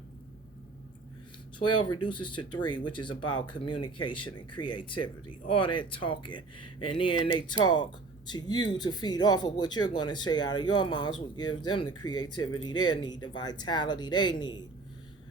12 reduces to 3, which is about communication and creativity. All that talking, and then they talk to you to feed off of what you're going to say out of your mouths, what gives them the creativity they need, the vitality they need.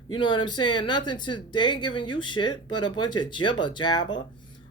You know what I'm saying? They ain't giving you shit, but a bunch of jibber jabber.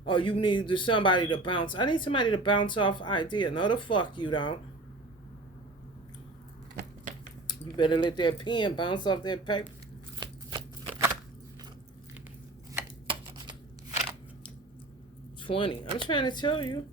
Oh, you need somebody to bounce. I need somebody to bounce off idea. No, the fuck you don't. You better let that pen bounce off that paper. I'm trying to tell you.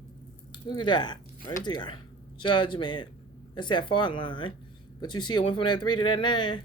Look at that. Right there. Judgment. That's that fault line. But you see it went from that 3 to that 9.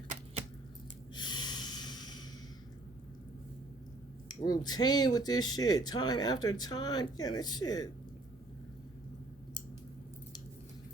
Routine with this shit. Time after time. Yeah, this shit.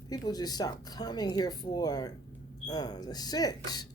People just stop coming here for the 6.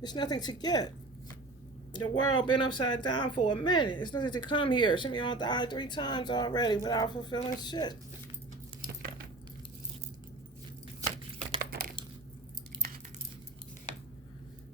There's nothing to get. The world been upside down for a minute. It's nothing to come here. Some of y'all died 3 times already without fulfilling shit.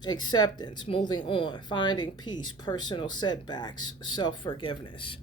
Acceptance, moving on, finding peace, personal setbacks, self-forgiveness.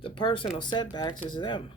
The personal setbacks is them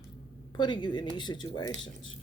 putting you in these situations.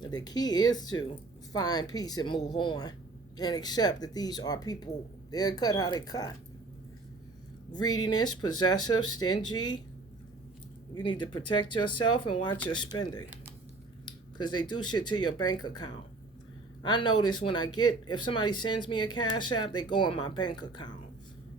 The key is to find peace and move on and accept that these are people, they'll cut how they cut. Greediness, possessive, stingy. You need to protect yourself and watch your spending, because they do shit to your bank account. I notice when if somebody sends me a cash app, they go on my bank account.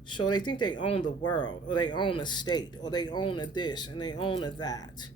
So they think they own the world, or they own a state, or they own a this, and they own a that.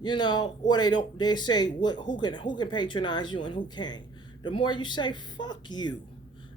You know, or they say who can patronize you and who can't. The more you say fuck you,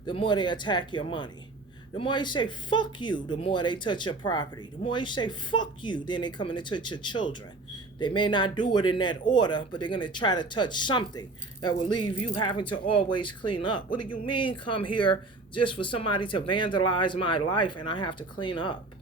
the more they attack your money. The more you say fuck you, the more they touch your property. The more you say fuck you, then they come in and touch your children. They may not do it in that order, but they're going to try to touch something that will leave you having to always clean up. What do you mean come here just for somebody to vandalize my life and I have to clean up?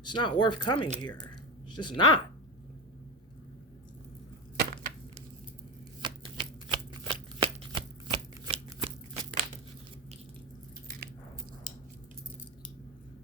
It's not worth coming here. It's just not.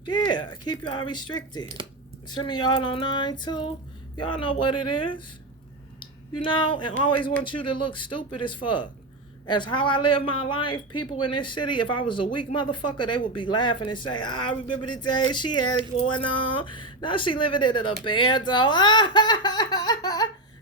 Yeah, keep y'all restricted. Some of y'all on 9 too. Y'all know what it is. You know, and always want you to look stupid as fuck. As how I live my life, people in this city, if I was a weak motherfucker, they would be laughing and say, I remember the day she had it going on. Now she living in a bando.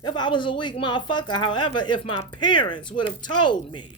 If I was a weak motherfucker. However, if my parents would have told me,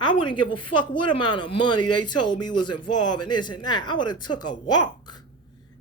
I wouldn't give a fuck what amount of money they told me was involved in this and that. I would have took a walk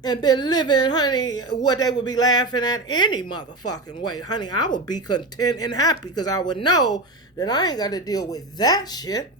and been living, honey, what they would be laughing at any motherfucking way. Honey, I would be content and happy because I would know that I ain't got to deal with that shit.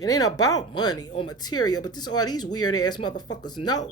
It ain't about money or material, but this all these weird ass motherfuckers know.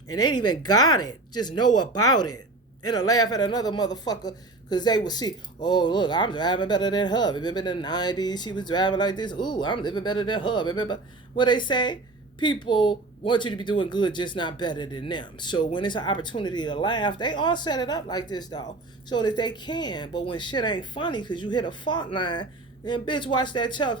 And they ain't even got it. Just know about it. And a laugh at another motherfucker because they would see, oh, look, I'm driving better than her. Remember in the 90s, she was driving like this. Ooh, I'm living better than her. Remember what they say? People want you to be doing good, just not better than them. So when it's an opportunity to laugh, they all set it up like this, though, so that they can. But when shit ain't funny because you hit a fault line, then bitch, watch that chuck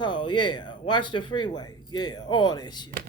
hole. Yeah, watch the freeway. Yeah, all that shit.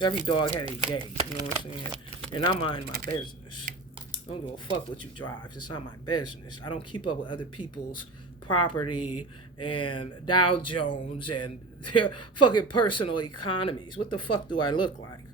Every dog had a day, you know what I'm saying? And I mind my business. I don't give a fuck what you drive. It's not my business. I don't keep up with other people's property and Dow Jones and their fucking personal economies. What the fuck do I look like?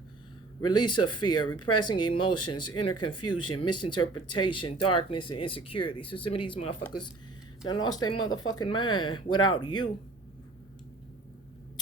Release of fear, repressing emotions, inner confusion, misinterpretation, darkness, and insecurity. So some of these motherfuckers done lost their motherfucking mind without you.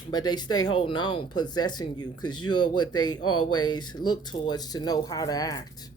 But they stay holding on, possessing you, because you're what they always look towards to know how to act.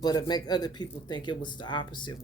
But it make other people think it was the opposite.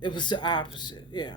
It was the opposite, yeah.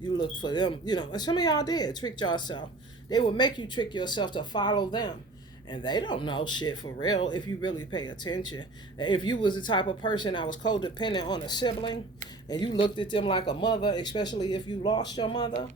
You look for them, you know. And some of y'all did, tricked yourself. They would make you trick yourself to follow them. And they don't know shit for real if you really pay attention. If you was the type of person that was codependent on a sibling, and you looked at them like a mother, especially if you lost your mother,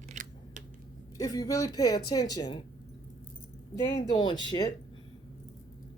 if you really pay attention, they ain't doing shit.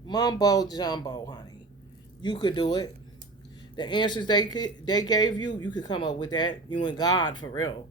Mumbo jumbo, honey. You could do it. The answers they gave you, you could come up with that. You and God, for real.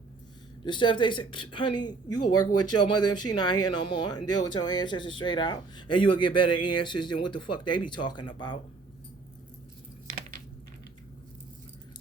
The stuff they said, honey, you can work with your mother if she not here no more and deal with your ancestors straight out. And you will get better answers than what the fuck they be talking about.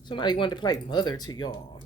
Somebody wanted to play mother to y'all.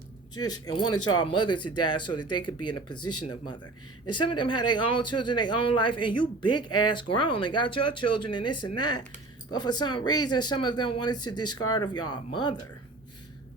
And wanted y'all mother to die so that they could be in a position of mother. And some of them had their own children, their own life, and you big ass grown and got your children and this and that. But for some reason, some of them wanted to discard of y'all mother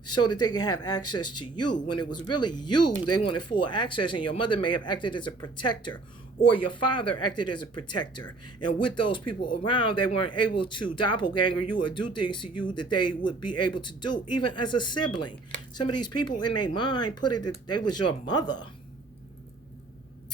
so that they could have access to you. When it was really you, they wanted full access, and your mother may have acted as a protector, or your father acted as a protector. And with those people around, they weren't able to doppelganger you or do things to you that they would be able to do, even as a sibling. Some of these people in their mind put it that they was your mother,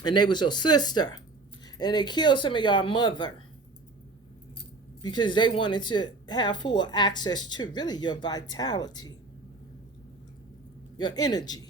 and they was your sister, and they killed some of y'all mother because they wanted to have full access to really your vitality, your energy.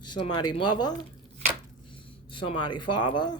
Somebody mother, somebody father,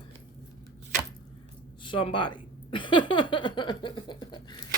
somebody.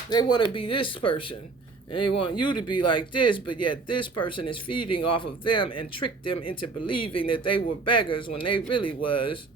They want to be this person, and they want you to be like this, but yet this person is feeding off of them and tricked them into believing that they were beggars when they really was,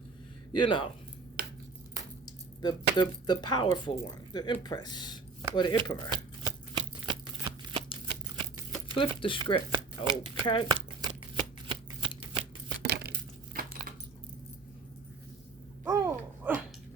the powerful one, the empress or the emperor. Flip the script, okay?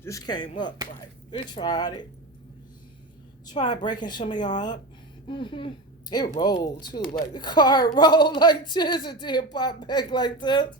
Just came up like they tried it. Tried breaking some of y'all up. It rolled too, like the car rolled like this and then pop back like this.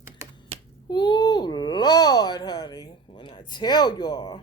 Ooh, Lord, honey, when I tell y'all,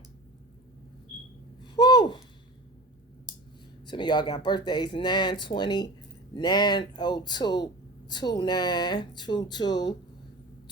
whoo. Some of y'all got birthdays 9/20, 9/02, 29, 22,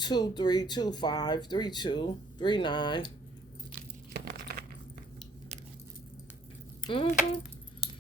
23, 25, 32, 39.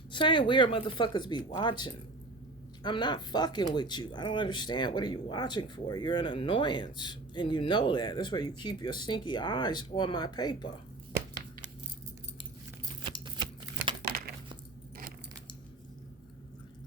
Saying weird motherfuckers be watching. I'm not fucking with you. I don't understand. What are you watching for? You're an annoyance. And you know that. That's why you keep your stinky eyes on my paper.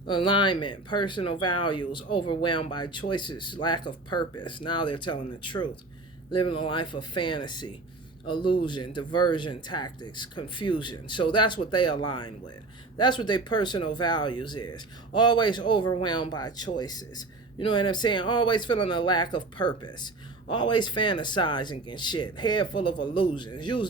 Alignment, personal values, overwhelmed by choices, lack of purpose. Now they're telling the truth. Living a life of fantasy, illusion, diversion tactics, confusion. So that's what they align with. That's what their personal values is. Always overwhelmed by choices. You know what I'm saying? Always feeling a lack of purpose. Always fantasizing and shit. Head full of illusions. Use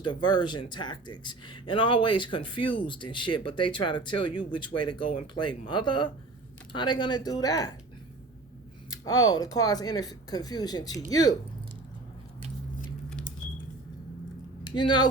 diversion tactics. And always confused and shit. But they try to tell you which way to go and play mother. How they gonna do that? Oh, to cause inner confusion to you.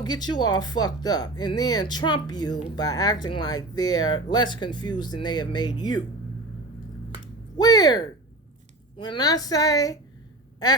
Get you all fucked up. And then trump you by acting like they're less confused than they have made you. Weird. When I say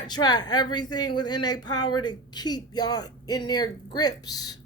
try everything within their power to keep y'all in their grips,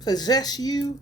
possess you,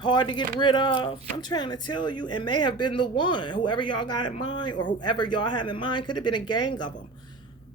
hard to get rid of, I'm trying to tell you, it may have been the one. Whoever y'all got in mind or whoever y'all have in mind could have been a gang of them.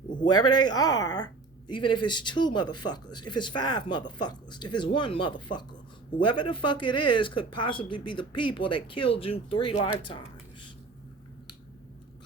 Whoever they are, even if it's 2 motherfuckers, if it's 5 motherfuckers, if it's 1 motherfucker, whoever the fuck it is could possibly be the people that killed you 3 lifetimes.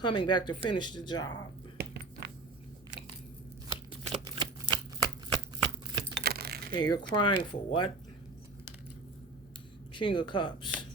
Coming back to finish the job. And you're crying for what? King of Cups.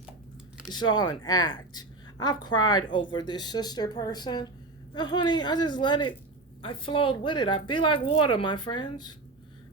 It's all an act. I've cried over this sister person. And honey, I just let it. I flowed with it. I be like water, my friends.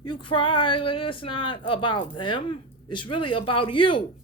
You cry, but it's not about them. It's really about you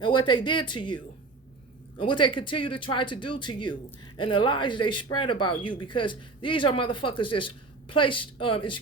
and what they did to you and what they continue to try to do to you and the lies they spread about you, because these are motherfuckers that's placed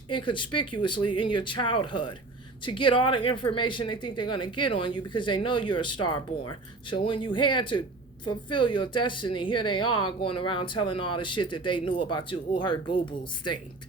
inconspicuously in your childhood to get all the information they think they're going to get on you because they know you're a star born. So when you had to fulfill your destiny, here they are going around telling all the shit that they knew about you. Oh, her boo-boo stinked.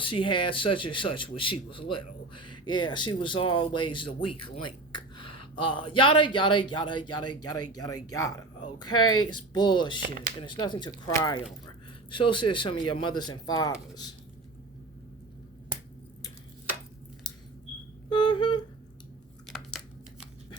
She had such and such when she was little. Yeah, she was always the weak link. Yada, yada, yada, yada, yada, yada, yada. Okay? It's bullshit, and it's nothing to cry over. So says some of your mothers and fathers.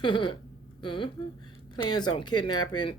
Mm-hmm. Plans on kidnapping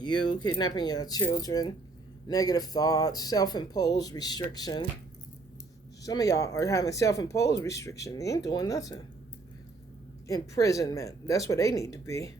you, kidnapping your children, negative thoughts, self-imposed restriction. Some of y'all are having self-imposed restriction. They ain't doing nothing. Imprisonment. That's where they need to be.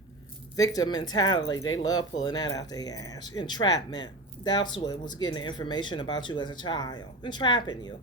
Victim mentality. They love pulling that out their ass. Entrapment. That's what was getting the information about you as a child. Entrapping you.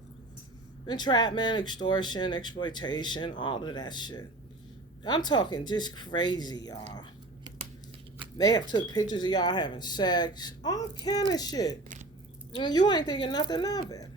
Entrapment, extortion, exploitation, all of that shit. I'm talking just crazy, y'all. They have took pictures of y'all having sex. All kind of shit. And you ain't thinking nothing of it.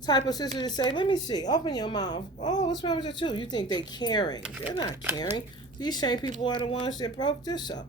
Type of sister to say, let me see, open your mouth. Oh, what's wrong with you too? You think they caring. They're not caring. These same people are the ones that broke this up.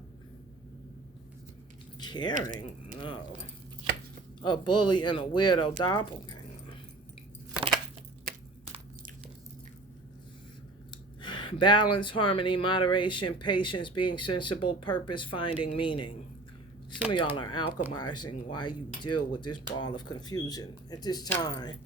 Caring? No. A bully and a weirdo doppelganger. Balance, harmony, moderation, patience, being sensible, purpose, finding meaning. Some of y'all are alchemizing why you deal with this ball of confusion at this time.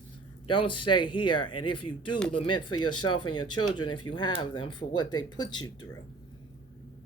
Don't stay here, and if you do, lament for yourself and your children, if you have them, for what they put you through.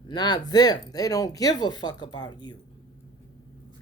Not them. They don't give a fuck about you.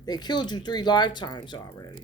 They killed you 3 lifetimes already.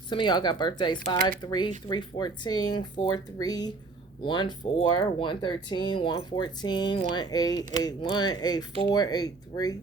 Some of y'all got birthdays 5-3, 3-14, 4-3, 1-4, 1-13, 1-14, 1-8, 8-1, 8-4, 8-3.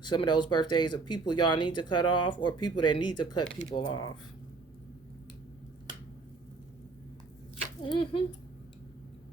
Some of those birthdays are people y'all need to cut off or people that need to cut people off.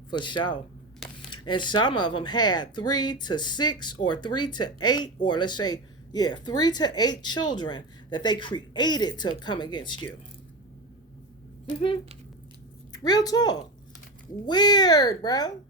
For sure. And some of them had 3 to 6 or 3 to 8 or let's say, 3 to 8 children that they created to come against you. Real talk. Weird, bro.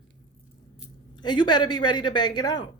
And you better be ready to bang it out.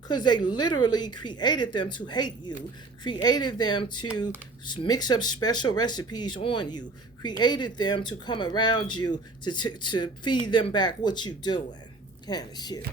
Because they literally created them to hate you. Created them to mix up special recipes on you. Created them to come around you to feed them back what you doing. Kind of shit.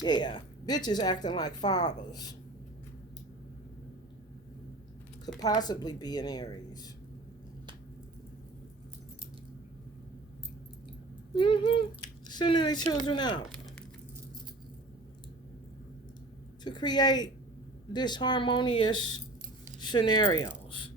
Yeah. Bitches acting like fathers. Could possibly be an Aries. Sending their children out to create disharmonious scenarios.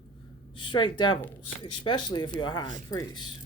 Straight devils, especially if you're a high priest.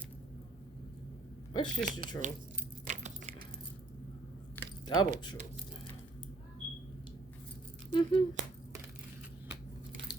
It's just the truth. Double truth.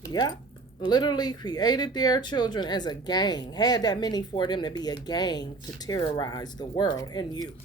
Yeah. Literally created their children as a gang. Had that many for them to be a gang to terrorize the world and you.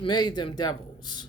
Made them devils.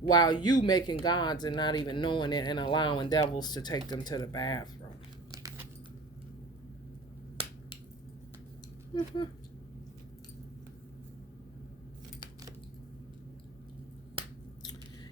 While you making gods and not even knowing it and allowing devils to take them to the bathroom.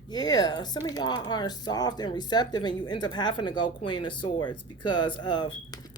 Yeah, some of y'all are soft and receptive and you end up having to go Queen of Swords because of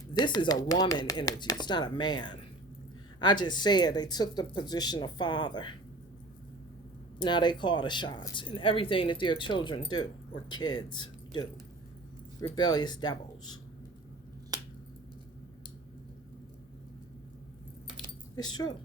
this is a woman energy. It's not a man. I just said they took the position of father. Now they call the shots and everything that their children do or kids do. Rebellious devils. It's true.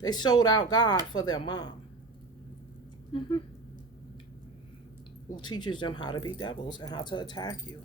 They sold out God for their mom. Who teaches them how to be devils and how to attack you.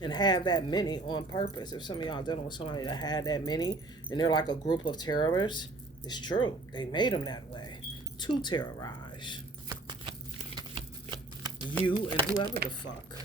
And have that many on purpose. If some of y'all dealing with somebody that had that many and they're like a group of terrorists, it's true. They made them that way. To terrorize. You and whoever the fuck.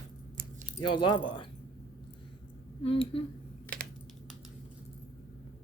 Your lover.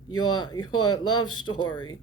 Your love story.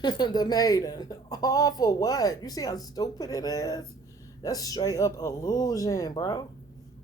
The maiden. All for what? You see how stupid it is? That's straight up illusion, bro.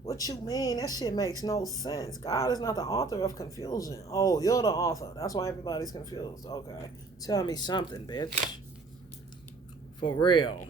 What you mean? That shit makes no sense. God is not the author of confusion. Oh, you're the author. That's why everybody's confused. Okay. Tell me something, bitch. For real.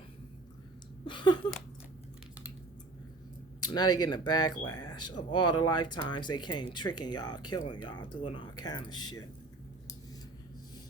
Now they getting a backlash of all the lifetimes they came tricking y'all, killing y'all, doing all kind of shit.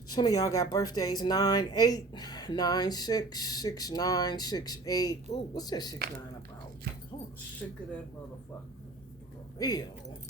Some of y'all got birthdays 9-8, 9-6, 6-9, 6-8. Ooh, what's that 6-9 about? I'm sick of that motherfucker. real.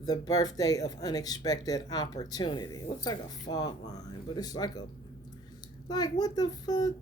The birthday of unexpected opportunity. It looks like a fault line, but it's like what the fuck?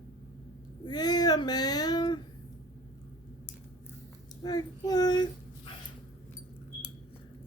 Yeah, man. Like what?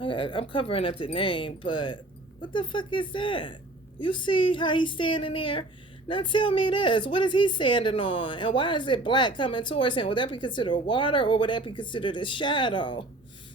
I'm covering up the name, but what the fuck is that? You see how he's standing there? Now tell me this. What is he standing on? And why is it black coming towards him? Would that be considered water or would that be considered a shadow?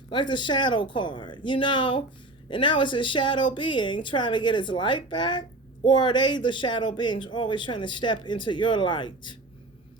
Like the shadow card, you know? And now it's a shadow being trying to get his light back? Or are they, the shadow beings, always trying to step into your light?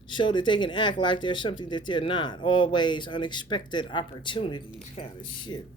Show that they can act like they're something that they're not. Always unexpected opportunities kind of shit.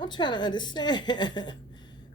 I'm trying to understand.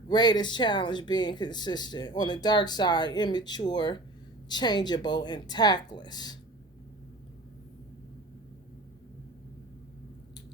Greatest challenge being consistent. On the dark side, immature, changeable, and tactless.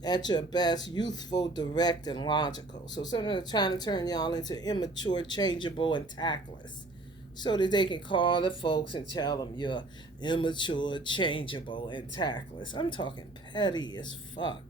At your best, youthful, direct, and logical. So something that's trying to turn y'all into immature, changeable, and tactless. So that they can call the folks and tell them you're immature, changeable, and tactless. I'm talking petty as fuck.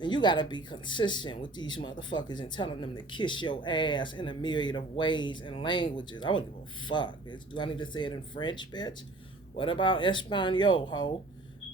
And you gotta be consistent with these motherfuckers and telling them to kiss your ass in a myriad of ways and languages. I wouldn't give a fuck. Do I need to say it in French, bitch? What about Espanol, ho?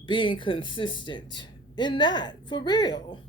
Being consistent in that, for real.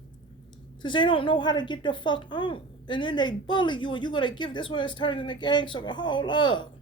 Because they don't know how to get the fuck on. And then they bully you and you're gonna give this one it's turning into gang. So hold up.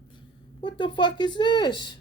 What the fuck is this?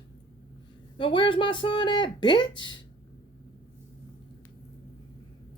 And where's my son at, bitch?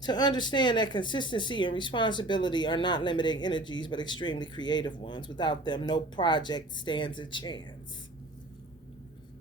To understand that consistency and responsibility are not limiting energies but extremely creative ones. Without them, no project stands a chance.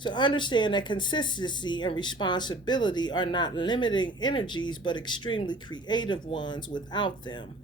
To understand that consistency and responsibility are not limiting energies but extremely creative ones. Without them,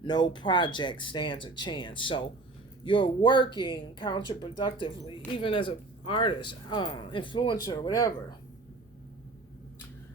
no project stands a chance. So you're working counterproductively, even as an artist, influencer, whatever,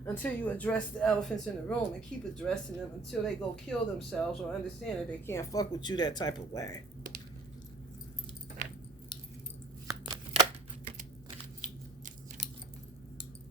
until you address the elephants in the room and keep addressing them until they go kill themselves or understand that they can't fuck with you that type of way.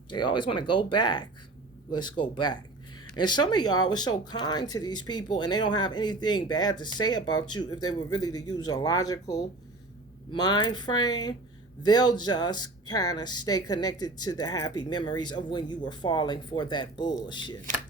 They always want to go back. Let's go back. And some of y'all were so kind to these people and they don't have anything bad to say about you. If they were really to use a logical mind frame, they'll just kind of stay connected to the happy memories of when you were falling for that bullshit.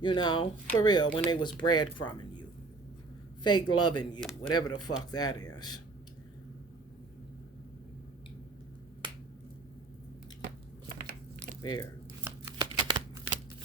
You know, for real, when they was breadcrumbing you, fake loving you, whatever the fuck that is.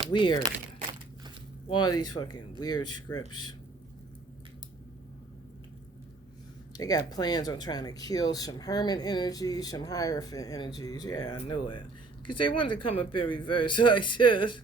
Weird. All of these fucking weird scripts. They got plans on trying to kill some Hermit energies, some Hierophant energies. Yeah, I knew it. Because they wanted to come up in reverse like this.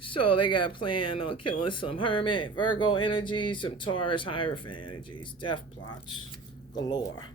So they got planned on killing some Hermit, Virgo energies, some Taurus, Hierophant energies. Death plots galore.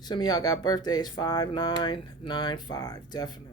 Some of y'all got birthdays 5-9-9-5. Definitely.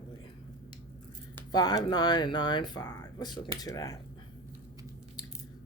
5, 9, and 9, 5. Let's look into that.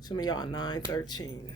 Some of y'all 9-13.